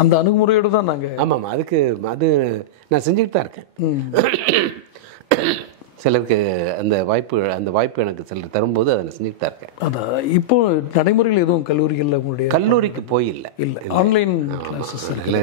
அந்த அணுகுமுறையோடு தான் நாங்கள். ஆமாம், அதுக்கு அது நான் செஞ்சுட்டு தான் இருக்கேன். சிலருக்கு அந்த வாய்ப்பு எனக்கு சிலர் தரும்போது அதை நான் செஞ்சுட்டு தான் இருக்கேன். அதான் இப்போ நடைமுறையில் எதுவும் கல்லூரிகளில் உங்களுடைய கல்லூரிக்கு போய் இல்லை ஆன்லைன் கிளாஸஸ் இல்லை.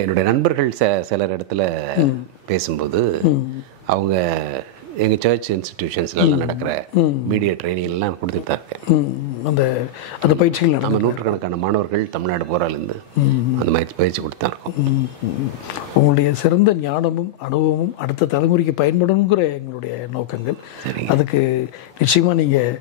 என்னுடைய நண்பர்கள் சிலர் இடத்துல பேசும்போது அவங்க எங்கள் சர்ச் இன்ஸ்டிடியூஷன்ஸ்லாம் நடக்கிற மீடியா ட்ரைனிங்லாம் கொடுத்துட்டு தான் இருக்கேன். அந்த பயிற்சிகள் நம்ம நூற்றுக்கணக்கான மாணவர்கள் தமிழ்நாடு போராலேருந்து அந்த மாதிரி பயிற்சி கொடுத்தா இருக்கோம். உங்களுடைய சிறந்த ஞானமும் அனுபவமும் அடுத்த தலைமுறைக்கு பயன்படுங்கிற எங்களுடைய நோக்கங்கள். அதுக்கு நிச்சயமாக நீங்கள்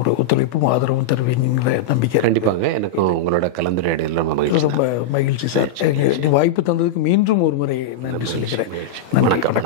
ஒரு ஒத்துழைப்பும் ஆதரவும் தருவீங்கிற நம்பிக்கை. கண்டிப்பாங்க. எனக்கும் உங்களோட கலந்துரையாடல் ரொம்ப மகிழ்ச்சி சார். வாய்ப்பு தந்ததுக்கு மீண்டும் ஒரு முறை நன்றி சொல்லிக்கிறேன். வணக்கம்.